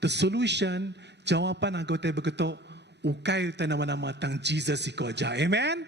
The solution jawapan anggota begitu ukai nama-nama tang Jesus iko aja. Amen.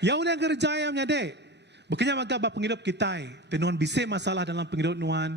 Ya udah kerja yang nyade. Bukannya maka bapa penghidup kita, tenuan bisa masalah dalam penghidup nuan,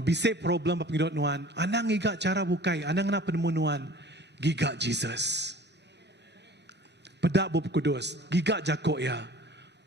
bisa problem bapa penghidup nuan. Anang giga cara bukai, anang na penemu nuan, giga Jesus. Pedak Bapa Kudus, giga jakok ya,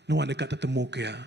nuan dekat ketemu ke ya.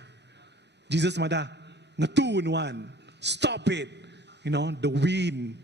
Jesus madah ngetu nuan, stop it, you know, the wind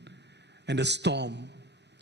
and the storm.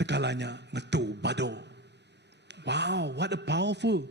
Tekalanya ngetu bado. Wow, what a powerful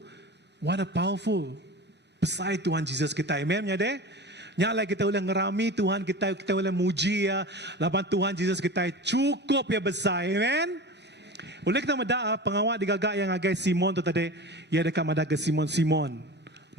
pesai Tuhan Yesus kita. Amen ya deh. Nyala kita boleh ngerami Tuhan kita boleh muji ya. Laban Tuhan Yesus kita cukup ya besar. Amen. Boleh kita meda pengawal digagak yang agai Simon tu tadi. Ya dekat meda ke Simon.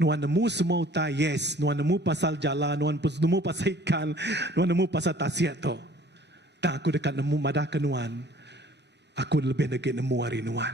Nuan nemu semua utai. Yes, nuan nemu pasal jalan, nuan nemu pasal ikan, nuan nemu pasal tasiat tu. Tak aku dekat nemu meda ke nuan. Aku lebih lagi nemu hari nuan.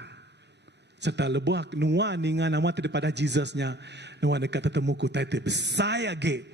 Serta lebuh nuan dengan nama daripada Jesusnya. Nuan dekat ketemu ku tadi besar lagi.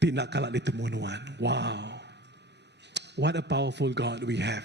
Tidak kalah ditemu nuan. Wow. What a powerful God we have.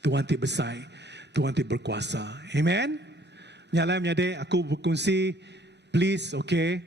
Tuhan ti besar. Tuhan ti berkuasa. Amen. Nyala menyade aku berkongsi. Please, okay.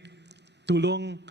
Tolong.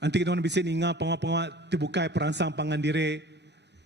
Nanti kita bisa ingat pengawal-pengawal dibukai perangsang pangan diri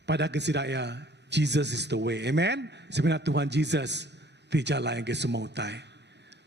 pada kesidaya. Jesus is the way. Amen. Sebenarnya Tuhan Jesus di jalan yang semua utai.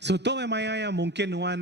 So tu memang yang mungkin nuan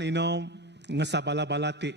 ngesabala-bala ti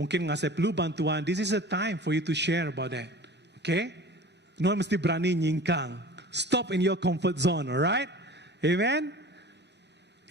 mungkin ngasih perlu bantuan. This is a time for you to share about that. Okay? Nuan mesti berani nyingkang. Stop in your comfort zone, alright? Amen.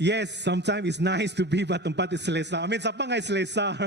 Yes, sometimes it's nice to be pada tempat selesa. I mean, siapa ngai selesa?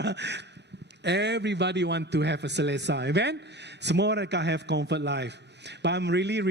Everybody want to have a selesa. Amen. Semua orang can have comfort life. But I'm really,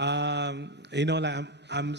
I'm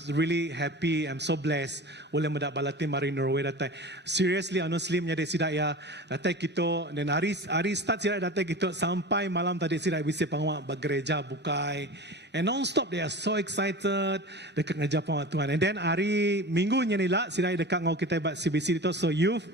really happy. I'm so blessed. Oleh mendapat balati mari Norway datai. Seriously, honestly, menyadari sidak ya. Datai kita dan hari start sidak datai kita sampai malam tadi sidak bisa pengawal bergereja bukai. And non-stop they are so excited dekat ngejar pengawal Tuhan. And then hari minggunya ni lah sidak dekat ngau kita buat CBC itu so youth.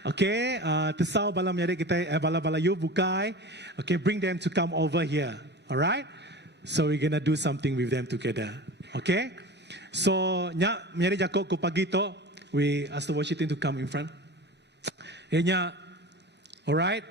Okay, tesau balam menyadari kita bala-bala youth bukai. Okay, bring them to come over here. Alright. So we're gonna do something with them together. Okay? So, nyari jakok ko pagi to, we ask the worship team to come in front. Nya, alright?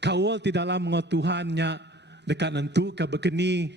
Kawal ti dalam mga Tuhan nya dekat nentu ka bekeni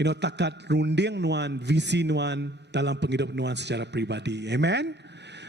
takat runding nuan, visi nuan dalam penghidup nuan secara pribadi. Amen?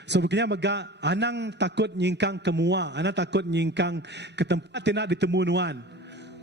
So bukannya maga anang takut nyingkang kemua, anang takut nyingkang ke tempat tidak ditemu nuan.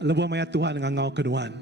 Lebuh maya Tuhan ngangau ke nuan.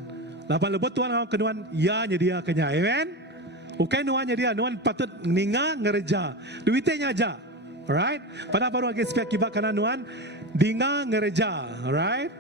Lapan lebuh Tuhan ngangau ke nuan, ya nyedia kenya. Amen? Okay nuan nyedia, nuan patut ninga ngereja. Duitnya aja. Alright? Pada baru lagi sepiak kibak kanan nuan, dinga ngereja. Alright?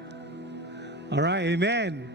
Alright, amen.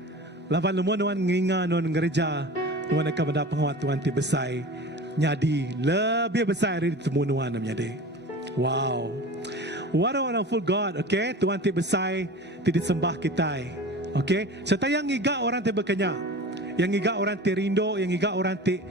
Lapan lebuh nuan nginga nuan ngereja. Nuan akan mendapat pengawat Tuhan ti besai. Nyadi lebih besar dari temu nuan namanya. Wow. What a wonderful God, okay? Tuhan ti besar ti disembah kita. Okay? Serta yang ngiga orang ti berkenya. Yang ngiga orang ti rindo, yang ngiga orang ti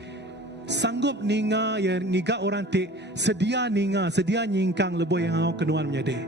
sanggup ninga, yang ngiga orang ti sedia ninga, sedia nyingkang lebo yang ngau kenuan menyade.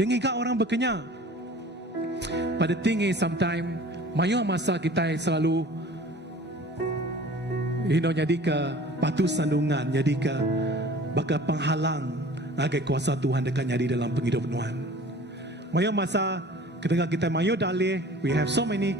Yang ngiga orang berkenya. But the thing is sometimes mayo masa kita selalu jadi ke batu sandungan, jadi ke bakal penghalang agar kuasa Tuhan dekat nyadi dalam penghidup nuan. Mayo masa ketika kita mayo dalih, we have so many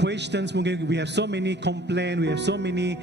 questions, mungkin we have so many complaint, we have so many,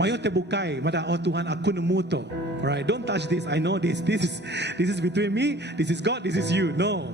mayo terbukai, mada oh Tuhan aku nemu to. Alright, don't touch this. I know this. This is between me. This is God. This is you. No.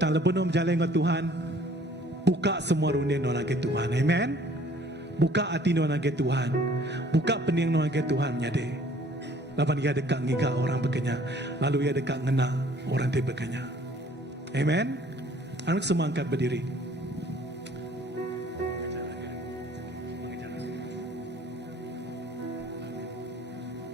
Tak lebenom jalan dengan Tuhan. Buka semua runia nona ke Tuhan. Amen. Buka hati nona ke Tuhan. Buka pening nona ke Tuhan nyade. Lapan ia dekat ngiga orang berkenya. Lalu ia dekat ngena orang ti berkenya. Amen. Anak semua angkat berdiri.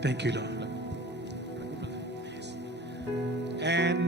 Thank you, Lord. And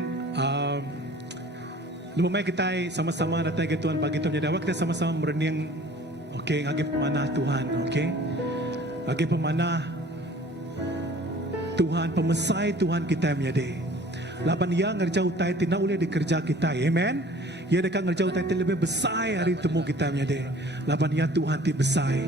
Lebih baik kita sama-sama datang ke Tuhan pagi tu menjadi awak kita sama-sama merenung. Okey, ngagi pemanah Tuhan, okey. Ngagi pemanah Tuhan, pemesai Tuhan kita menjadi. Laban ia ngerja utai tidak boleh dikerja kita, amen. Ia dekat ngerja utai lebih besar hari temu kita menjadi. Laban ia Tuhan ti besar.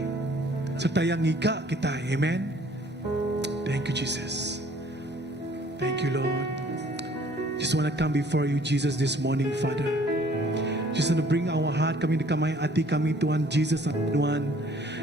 Serta yang ngika kita, amen. Thank you Jesus. Thank you Lord. Just want to come before you Jesus this morning, Father. Just want to bring our heart kami dekat mai hati kami Tuhan Jesus Tuhan.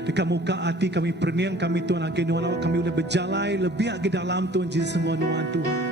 Dekat muka hati kami perniang kami Tuhan agen Tuhan kami boleh berjalan lebih ke dalam Tuhan Jesus semua Tuhan.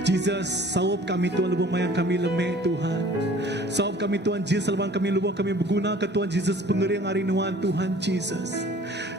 Jesus, sawap kami Tuhan lubang mayang kami lemah Tuhan. Sawap kami Tuhan Jesus lubang kami lubang kami berguna ke Tuhan Jesus pengering hari Tuhan Jesus.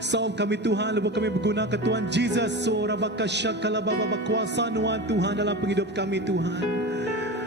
Sawap kami Tuhan lubang kami berguna ke Tuhan Jesus. So rabaka syakala baba kuasa Tuhan dalam penghidup kami Tuhan.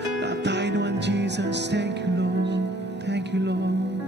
Tatai Tuhan Jesus. Thank you Lord. Thank you Lord.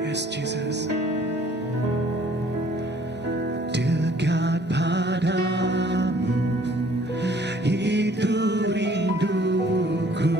Yes Jesus. Dekat padamu itu rinduku.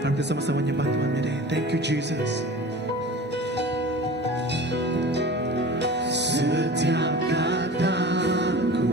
Kami sama-sama menyembah Tuhan ini. Thank you Jesus. Setiap kataku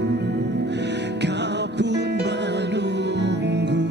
kau pun menunggu.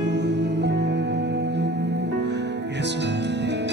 Yes Lord.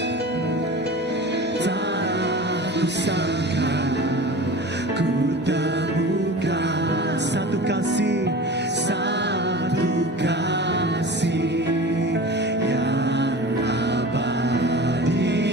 Tak kusangka ku temukan satu kasih yang abadi.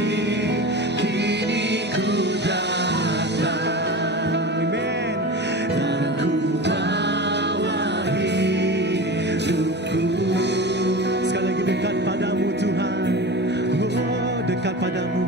Kini ku datang, amen, dan ku bawa hidupku. Sekali lagi dekat padamu Tuhan, oh dekat padamu.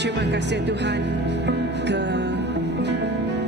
terima kasih Tuhan ke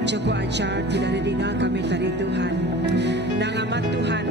Joko ajar tidak ada dengar kami tadi Tuhan. Dan amat Tuhan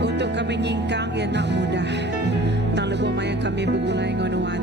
untuk kami nyingkang yang nak mudah. Tang lebih maya kami bergulai ngonuan.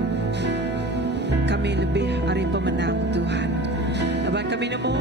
Kami lebih hari pemenang Tuhan. Lepas kami nemu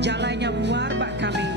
jalannya muar bak kami.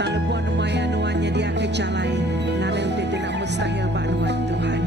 Tang lebih numaya nuannya dia ke jalai. Nada untuk tidak mustahil bak nuan Tuhan.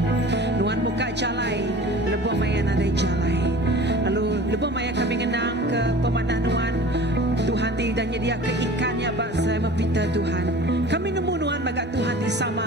Nuan buka jalai, lebih maya nada jalai. Lalu lebih maya kami ngenang ke pemanah nuan. Tuhan tidak nyedia ke ikannya bak saya mempita Tuhan. Kami nemu nuan bagat Tuhan di sama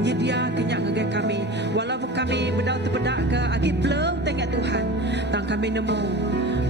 nyedia kenyak ngagai kami. Walaupun kami bedau terbedak ke agi belum tengok Tuhan. Tang kami nemu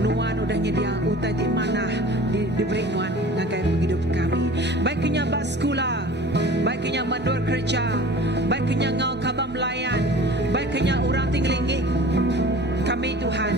nuan udah nyedia utai di mana diberi nuan ngagai hidup kami. Baik kenya bak sekolah, baik kenya mandur kerja, baik kenya ngau kabang melayan, baik kenya orang tinggalingik kami Tuhan.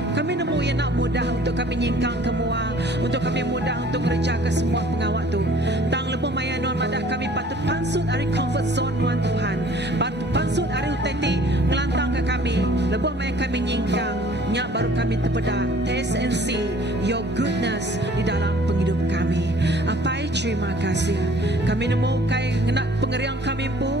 Kami nemu yang nak mudah untuk kami nyingkang kemua, untuk kami mudah untuk kerja ke semua pengawak tu. Tang lebih maya nuan madah kami patut pansut dari comfort zone nuan Tuhan. Patut pansut dari uteti ngelantang ke kami. Lebih maya kami nyingkang, nyak baru kami terpedak. Taste and see your goodness di dalam penghidup kami. Apai terima kasih. Kami nemu ukai ngenak pengeriang kami pun,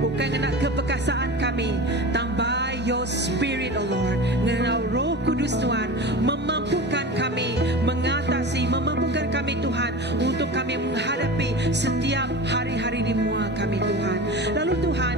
ukai ngenak kepekasaan kami. Tambah your spirit, oh Lord. Ngenau roh kudus Tuhan memampukan kami mengatasi, memampukan kami Tuhan untuk kami menghadapi setiap hari-hari di mua kami Tuhan. Lalu Tuhan,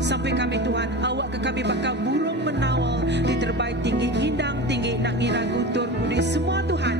sampai kami Tuhan, awak ke kami bakal burung menawal di terbaik tinggi, hindang tinggi, nak ngira guntur kudi semua Tuhan.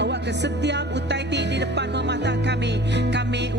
Awak ke setiap utaiti di depan mata kami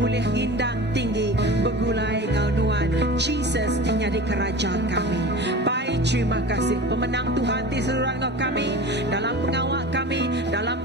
oleh hindang tinggi bergulai ngaunuan Jesus tinggal di kerajaan kami. Baik, terima kasih pemenang Tuhan di seluruh kami, dalam pengawak kami, dalam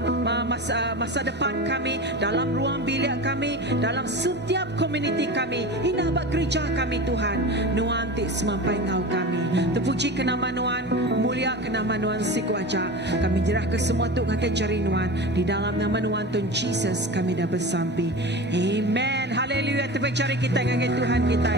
masa depan kami, dalam ruang bilik kami, dalam setiap komuniti kami, indah bak gereja kami Tuhan. Nuan ti semampai ngau kami. Terpuji ke nama Nuan, mulia ke nama Nuan siku aja. Kami jerah ke semua tu ngakai cari Nuan. Di dalam nama Nuan Tuhan Jesus kami dah bersampai. Amen. Haleluya. Terbaik cari kita ngakai Tuhan kita.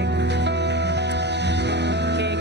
Okay,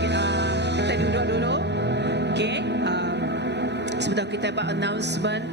kita duduk dulu. Okay. Sebentar kita buat announcement.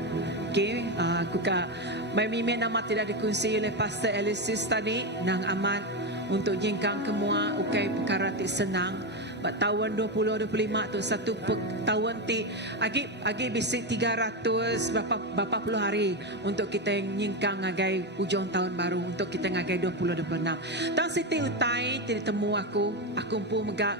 Okay, aku ka may mimik nama tidak dikongsi oleh Pastor Alexis tadi nang amat untuk jingkang kemua ukai perkara ti senang. Bak tahun 2025 tu satu tahun ti agi bisik 300 berapa puluh hari untuk kita nyingkang ngagai hujung tahun baru untuk kita ngagai 2026. Tang siti utai ti temu aku pun megak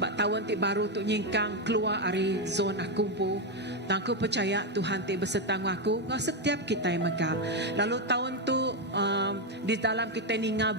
bak tahun ti baru tu nyingkang keluar dari zon aku pun. Dan aku percaya Tuhan ti berserta aku ngau setiap kita yang megak. Lalu tahun tu di dalam kita ninga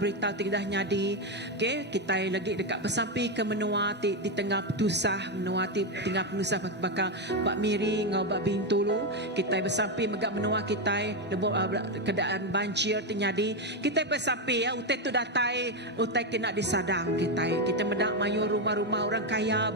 berita tidak nyadi. Okay, kita lagi dekat bersampai ke menua di tengah Tusah, menua di tengah Penusah bakal Pak Miri ngau Pak Bintulu. Kita bersampai megak menua kita lebo keadaan banjir terjadi. Kita bersampai ya utai tu datai utai kena disadang kita mendak mayu rumah-rumah orang kaya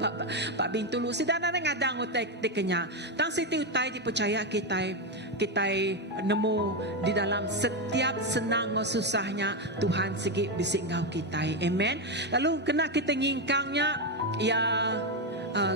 Pak Bintulu sedana ngadang utai dikenya. Tang siti utai dipercaya kita nemu di dalam setiap senang atau susahnya Tuhan segi bisik ngau kita. Amen. Lalu kena kita nyingkangnya ya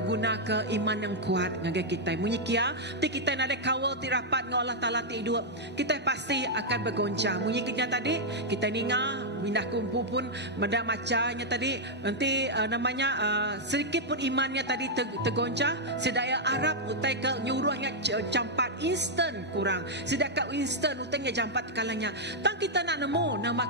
guna ke iman yang kuat ngagai kita. Munyi kia ti kita nak ada kawal ti rapat ngau Allah Taala ti hidup. Kita pasti akan bergoncang. Munyi kenya tadi kita ninga mindah kumpu pun benda macanya tadi nanti namanya sedikit pun imannya tadi tergoncang sedaya Arab utai ke nyuruhnya campat instant kurang sedangkan instant utainya jampat kalanya tang kita nak nemu nama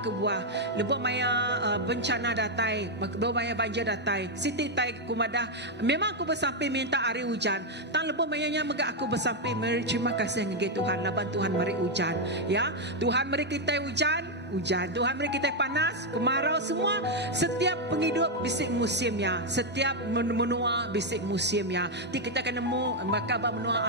kebuah lebih maya bencana datai lebih maya banjir datai siti tai kumadah memang aku bersampai minta hari hujan tang lebih mayanya megak aku bersampai meri terima kasih ngege Tuhan laban Tuhan meri hujan ya Tuhan meri kita hujan Tuhan beri kita panas, kemarau semua. Setiap penghidup bisik musimnya. Setiap menua bisik musimnya. Nanti kita akan nemu maka menua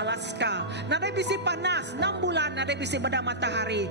Alaska. Nadai bisik panas 6 bulan, nadai bisik pada matahari.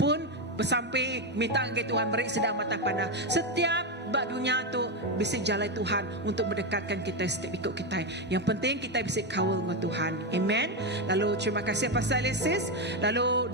Pun bersampai minta ke Tuhan beri sedang mata panas. Setiap bak dunia tu bisik jalan Tuhan untuk mendekatkan kita setiap ikut kita. Yang penting kita bisik kawal dengan Tuhan. Amen. Lalu terima kasih Pastor Alexis. Lalu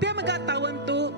pihak megak tahun tu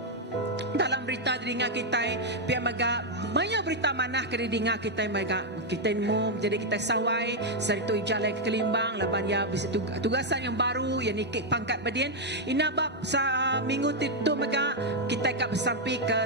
dalam berita didengar kita pihak maga banyak berita manah kena dengar kita maga kita mau jadi kita sawai sari tu jalan ke Kelimbang laban ya bisa tugasan yang baru yang ikut pangkat badian ina bab sa minggu tu maga kita kat bersampai ke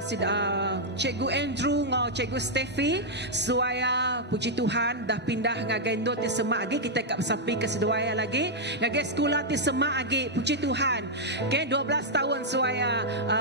Cikgu Andrew ngau Cikgu Steffi suaya puji Tuhan dah pindah ngagendo ti semak lagi kita kat bersampai ke seduaya lagi ngagai sekolah ti semak lagi puji Tuhan okay 12 tahun suaya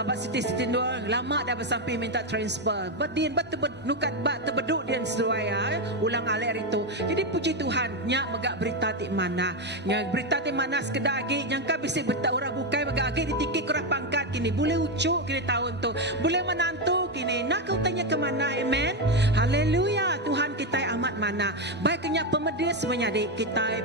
Bak Siti Nur lama dah bersampai minta transfer bedin nukat bak terbeduk dia seduaya ulang alik itu jadi puji Tuhan nyak megak berita ti mana yang berita ti mana sekedar lagi nyangka bisa berita orang bukai megak lagi ditikik kurang pangkat kini boleh ucuk kini tahun tu boleh menantu kini nak kau tanya ke mana amen haleluya Tuhan kita amat mana baik kenyak pemedis menyadik kita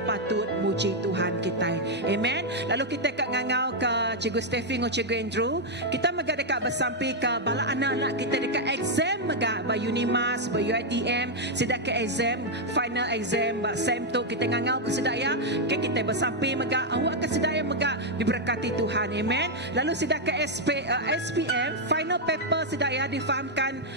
patut muji Tuhan kita amen lalu kita kat ngangau ke Cikgu Steffi atau Cikgu Andrew kita megak dekat bersampai ke bala anak-anak kita dekat exam megak ba Unimas ba UiTM sedak ke exam final exam ba SEM tu kita ngangau ke sedaya ke kita bersampai megak awak ke sedaya megak diberkati Tuhan amen lalu sedak ke SPM final paper sedaya difahamkan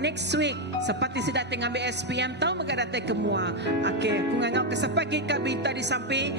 next week seperti sedak tengah ambil SPM tahu megak datang ke mua okey aku ngangau ke sampai kita berita di samping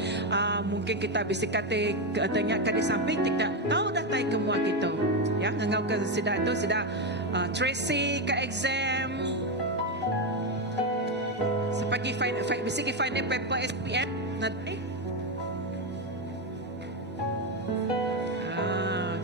mungkin kita bisa kata tanyakan di samping tidak tahu datang ke mua kita ya ngangau ke sedak tu sedak Tracy ke exam sepagi final paper SPM nanti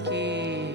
okey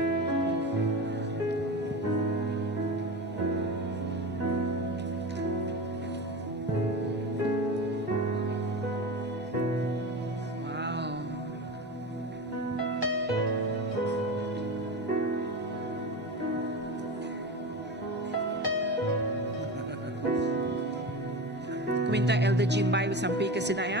minta Elder Jimbai sampai ke sini ya.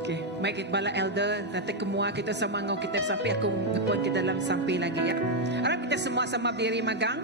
Okey, baik bala Elder datang ke mua kita sama ngau kita sampai aku ngepon ke dalam sampai lagi ya. Harap kita semua sama berdiri magang.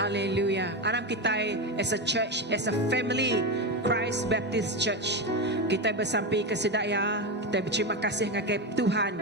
Hallelujah. Harap kita as a church, as a family, Christ Baptist Church, kita bersampai ke sedaya. Kita berterima kasih dengan Tuhan.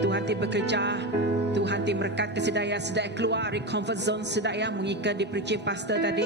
Tuhan ti bekerja. Tuhan ti berkat kesedaya sedaya keluar dari comfort zone sedaya mengikat di preaching pastor tadi.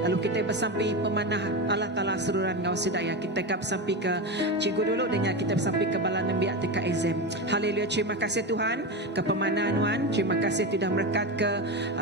Lalu kita bersampai pemanah Allah Taala seruran ngau sedaya. Kita kap sampai ke cikgu dulu dengan kita bersampai ke bala nabi atika exam. Haleluya. Terima kasih Tuhan ke pemanah Tuhan. Terima kasih tidak berkat ke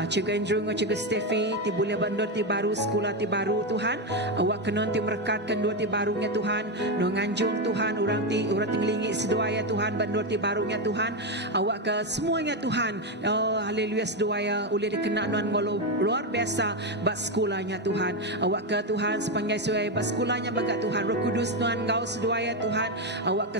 cikgu Andrew ngau cikgu Steffi ti boleh bandor ti baru sekolah ti baru Tuhan. Awak kenon ti berkat kendua ti barunya Tuhan. No nganjung Tuhan orang ti ngelingi seduaya Tuhan bandor ti barunya Tuhan. Awak ke semuanya Tuhan. Oh haleluya seduaya boleh dikenal Tuhan luar biasa bak sekolahnya Tuhan. Awak ke Tuhan sepanjang seduaya bak sekolahnya bagat Tuhan. Roh Kudus Tuhan kau seduaya Tuhan. Awak ke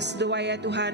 seduaya Tuhan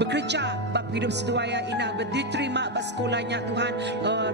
bekerja bak hidup seduaya ina diterima bak sekolahnya Tuhan.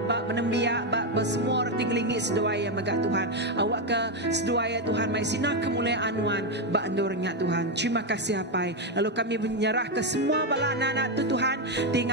Bak menembiak bak semua orang tinglingi seduaya bagat Tuhan. Awak ke seduaya Tuhan mai sinar kemuliaan Tuhan bak endurnya Tuhan. Terima kasih apai. Lalu kami menyerah ke semua bala anak-anak tu Tuhan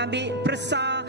ambil persa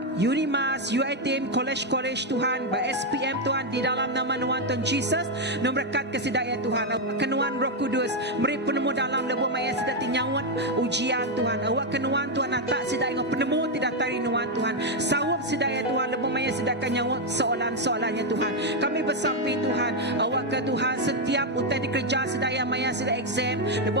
Unimas, UiTM, college Tuhan, SPM Tuhan di dalam nama Tuhan Jesus. Memberkat kesedaya Tuhan. Kenuan Roh Kudus beri penemu dalam lebu maya sedang tinyawat ujian Tuhan. Awak kenuan Tuhan tak sedaya penemu tidak tari nuan Tuhan. Sawap sedaya Tuhan lebu maya sedang nyawat soalan-soalannya Tuhan. Kami bersampai Tuhan. Awak ke Tuhan setiap utai dikerja sedaya maya sedang exam, lebu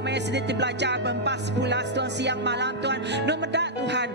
maya sedang belajar berempas pulas Tuhan siang malam Tuhan. Nomedak Tuhan,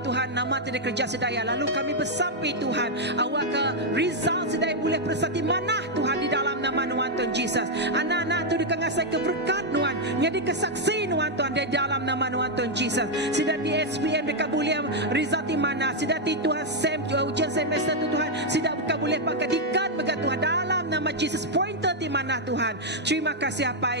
Tuhan nama tidak kerja sedaya. Lalu kami bersampai Tuhan, awak ke result sedaya boleh persati manah Tuhan di dalam nama Tuhan Jesus. Anak-anak tu dikengasai keberkat Tuhan, jadi kesaksi Tuhan di dalam nama Tuhan Jesus. Sudah di SPM dekat boleh result di mana, sudah di Tuhan SEM ujian semester tu Tuhan, sudah bukan boleh pakai dikat begat Tuhan dalam nama Jesus. Pointer di mana Tuhan. Terima kasih apa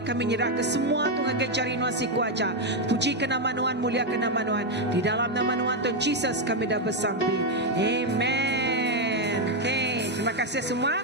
kami nyerah ke semua Tuhan kecari Tuhan si kuaja. Puji ke nama Tuhan, mulia ke nama Tuhan. Di dalam nama Tuhan Jesus kami dah bersampai. Amen. Okay. Terima kasih semua.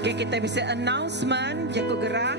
Okay, kita bisa announcement. Jago gerah.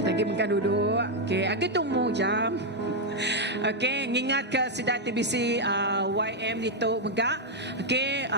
Kita pergi makan duduk. Okay, agak tunggu jam. Okey, ngingat ke sedar TBC YM itu megak. Okey,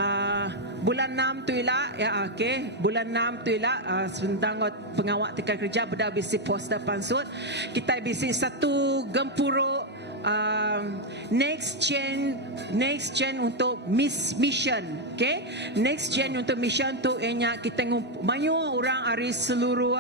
bulan 6 tu ialah ya okey, bulan 6 tu ialah sebentar pengawak tekan kerja pada bisi poster pansut. Kita bisi satu gempuruk next gen untuk mission, okay? Next gen untuk mission tu enya kita banyak orang dari seluruh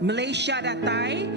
Malaysia datai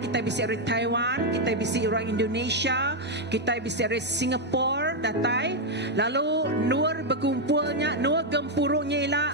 kita bisa dari Taiwan, kita bisa orang Indonesia, kita bisa dari Singapore datai. Lalu nur berkumpulnya, nur gempuruknya ialah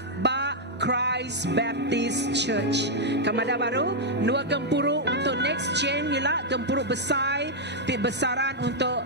Christ Baptist Church. Kamada baru, dua gempuruk untuk next gen ialah gempuruk besar, besaran untuk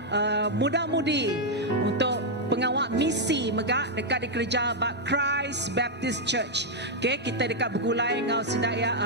muda-mudi, untuk pengawal misi megak dekat di kerja Christ Baptist Church. Okay, kita dekat bergulai ngau sedaya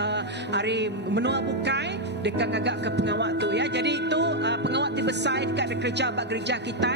hari menua bukai dekat agak ke pengawal tu ya. Jadi itu pengawal ti besar dekat di kerja gereja kita.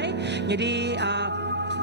Jadi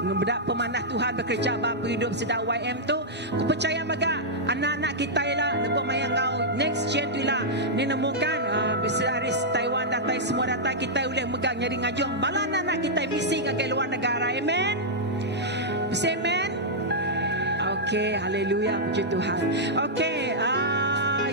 bedak pemanah Tuhan bekerja bapa hidup sedar YM tu. Aku percaya maga anak-anak kita ialah lebih mayang ngau next gen tu ialah ni nemukan dari Taiwan datai semua datai kita boleh megang jadi ngajung bala anak kita misi ke luar negara. Amen. Amen. Okey, haleluya, puji Tuhan. Okey,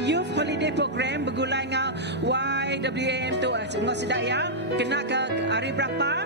youth holiday program bergulai ngau YWAM tu ngau sedar ya. Kena ke hari berapa?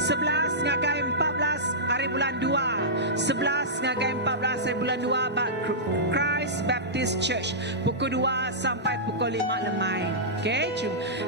11 ngagai 14 hari bulan 2. 11 ngagai 14 hari bulan 2 Christ Baptist Church pukul 2 sampai pukul 5 lemai. Okey,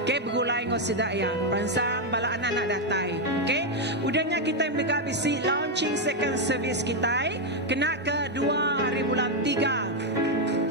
okey bergulai ngau sedak ya. Ransang bala anak-anak datai. Okey, udahnya kita mereka bisi launching second service kita kena ke 2 hari bulan 3.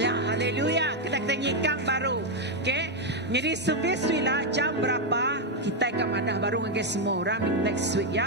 Ya, haleluya. Kita nyikang baru. Okey, jadi service tu ialah jam berapa? Kita akan madah baru dengan semua orang next week ya.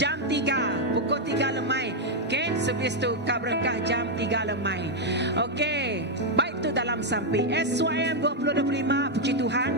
Jam 3, pukul 3 lemai. Okay, service tu berkah jam 3 lemai. Okay, baik tu dalam sampai SYM 2025, puji Tuhan.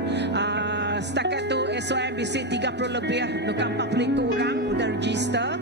Setakat tu SYM bisi 30 lebih, nuka 40 orang udah register.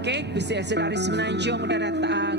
Okay, bisi dari Semenanjung udah datang.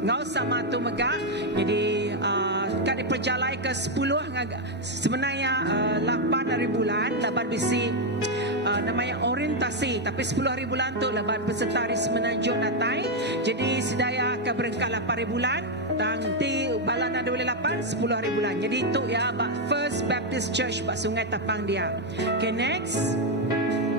Ngau sama tu megah. Jadi kan diperjalai ke 10 sebenarnya 8 hari bulan laban bisi namanya orientasi, tapi 10 hari bulan tu laban peserta hari Semenanjung datai. Jadi sedaya akan berengkah 8 hari bulan nanti balan ada boleh 8 10 hari bulan. Jadi itu ya First Baptist Church Sungai Tapang dia. Okay, next.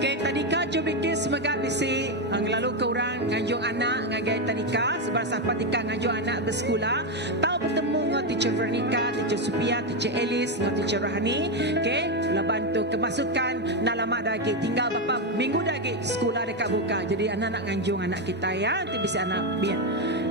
Okay, tadika jubikir semoga bisi lalu ke orang nganjung anak ngagai tadika sebab siapa tika nganjung anak bersekolah tahu bertemu dengan teacher Veronica, teacher Supia, teacher Alice, dengan teacher Rahani. Okay, laban tu kemasukan nak lama lagi tinggal berapa minggu lagi sekolah dekat buka. Jadi anak nak nganjung anak kita ya, nanti bisa anak biar.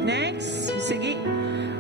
Next, segi.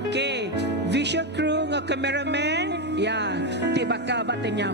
Okay, visual crew dengan cameraman ya, ti bakal batanya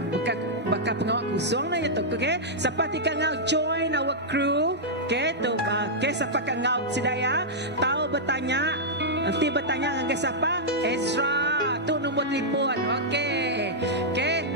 bakal pengawal kosong lah ya tu. Okay, siapa tika ngau join our crew. Okay, tu okay, siapa kan ngau sedaya tahu bertanya, nanti bertanya dengan siapa? Ezra, tu nombor telefon. Okay, okay,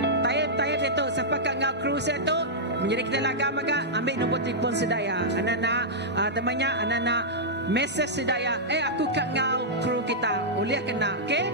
tayar itu siapa kan ngau crew saya tu menjadi kita lagam agak ambil nombor telefon sedaya. Anak-anak temannya anak-anak message sedaya aku kat ngau kru kita boleh kena. Okay,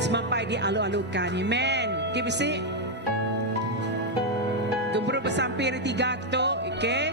semampai dia alu-alukan. Amen. Okay, bisi gembur bersampir 3 tu. Okay,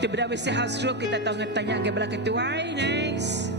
tiba-tiba bisi hasru kita tahu tanya ke belakang ketua. Next.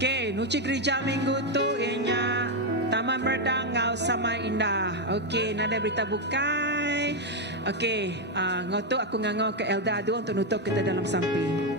Okay, nuci gereja minggu tu ianya Taman Merdang ngau sama indah. Okay, nada berita bukai. Okay, ngau tu aku ngangau ke Elda tu untuk nutup kita dalam sampai.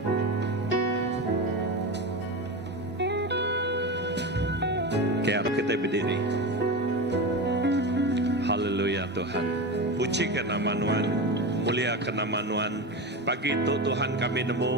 Okay, kita berdiri. Haleluya Tuhan. Pujikan nama Tuhan, muliakan nama Tuhan. Pagi itu Tuhan kami nemu,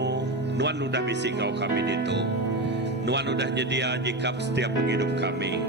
Tuhan udah bisi kau kami itu. Tuhan udah nyedia jikap setiap penghidup kami.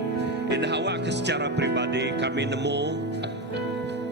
Indah awak secara pribadi kami nemu,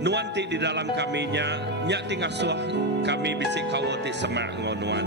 Tuhan ti di dalam kaminya, nyak tinggal suah kami bisi kau ti semak ngonuan.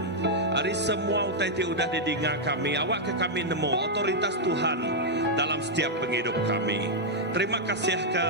Hari semua utai ti udah didinga kami, awak ke kami nemu otoritas Tuhan dalam setiap penghidup kami. Terima kasih ke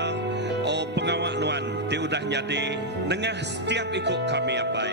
pengawak Tuhan ti udah nyadi nengah setiap ikut kami apai.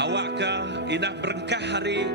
Awak ke indah berkah hari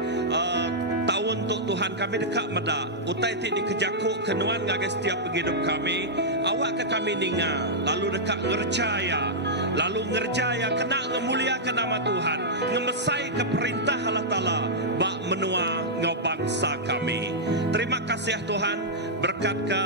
tahun untuk Tuhan kami dekat medak. Utai ti dikejakuk kenuan ngagai setiap penghidup kami. Awak ke kami ninga. Lalu dekat ngerjaya. Lalu ngerjaya kena ngemuliakan nama Tuhan. Ngemesai ke perintah Allah Ta'ala. Bak menua ngau bangsa kami. Terima kasih Tuhan. Berkat ke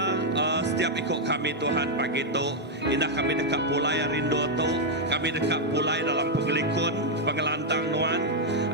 setiap ikut kami Tuhan pagi itu. Indah kami dekat pulai rindu tu. Kami dekat pulai dalam pengelikun. Pengelantang nuan.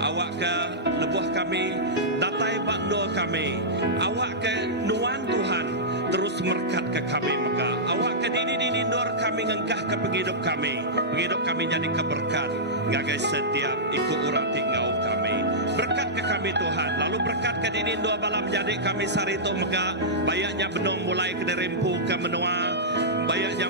Awak ke lebuh kami. Datai bakdo kami. Awak ke nuan Tuhan. Terus merkat ke kami maka. Awak ke dini dor kami ngengkah ke penghidup kami. Penghidup kami jadi keberkat. Ngagai setiap ikut orang tinggal kami. Berkat ke kami Tuhan. Lalu berkat ke dini dua balam jadi kami sarito maka. Bayaknya benong mulai ke derempu ke menua. Bayaknya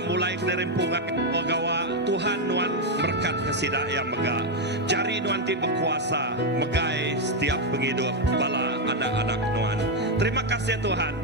mulai ke derempu ke gawa. Tuhan nuan berkat ke sidak yang mega. Jari nuan ti berkuasa. Megai setiap penghidup bala anak-anak nuan. Terima kasih Tuhan.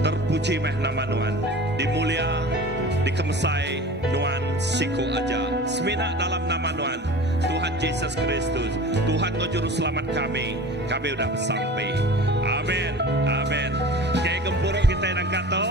Terpuji meh nama nuan. Dimulia, dikemesai nuan siku aja. Semina dalam nama nuan. Tuhan Yesus Kristus. Tuhan Juru Selamat kami. Kami sudah sampai. Amin. Amin. Kayak gempuruk kita yang kata.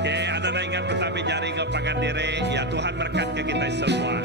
Kayak ada ingat tetapi jari ke pangan diri. Ya Tuhan berkat ke kita semua.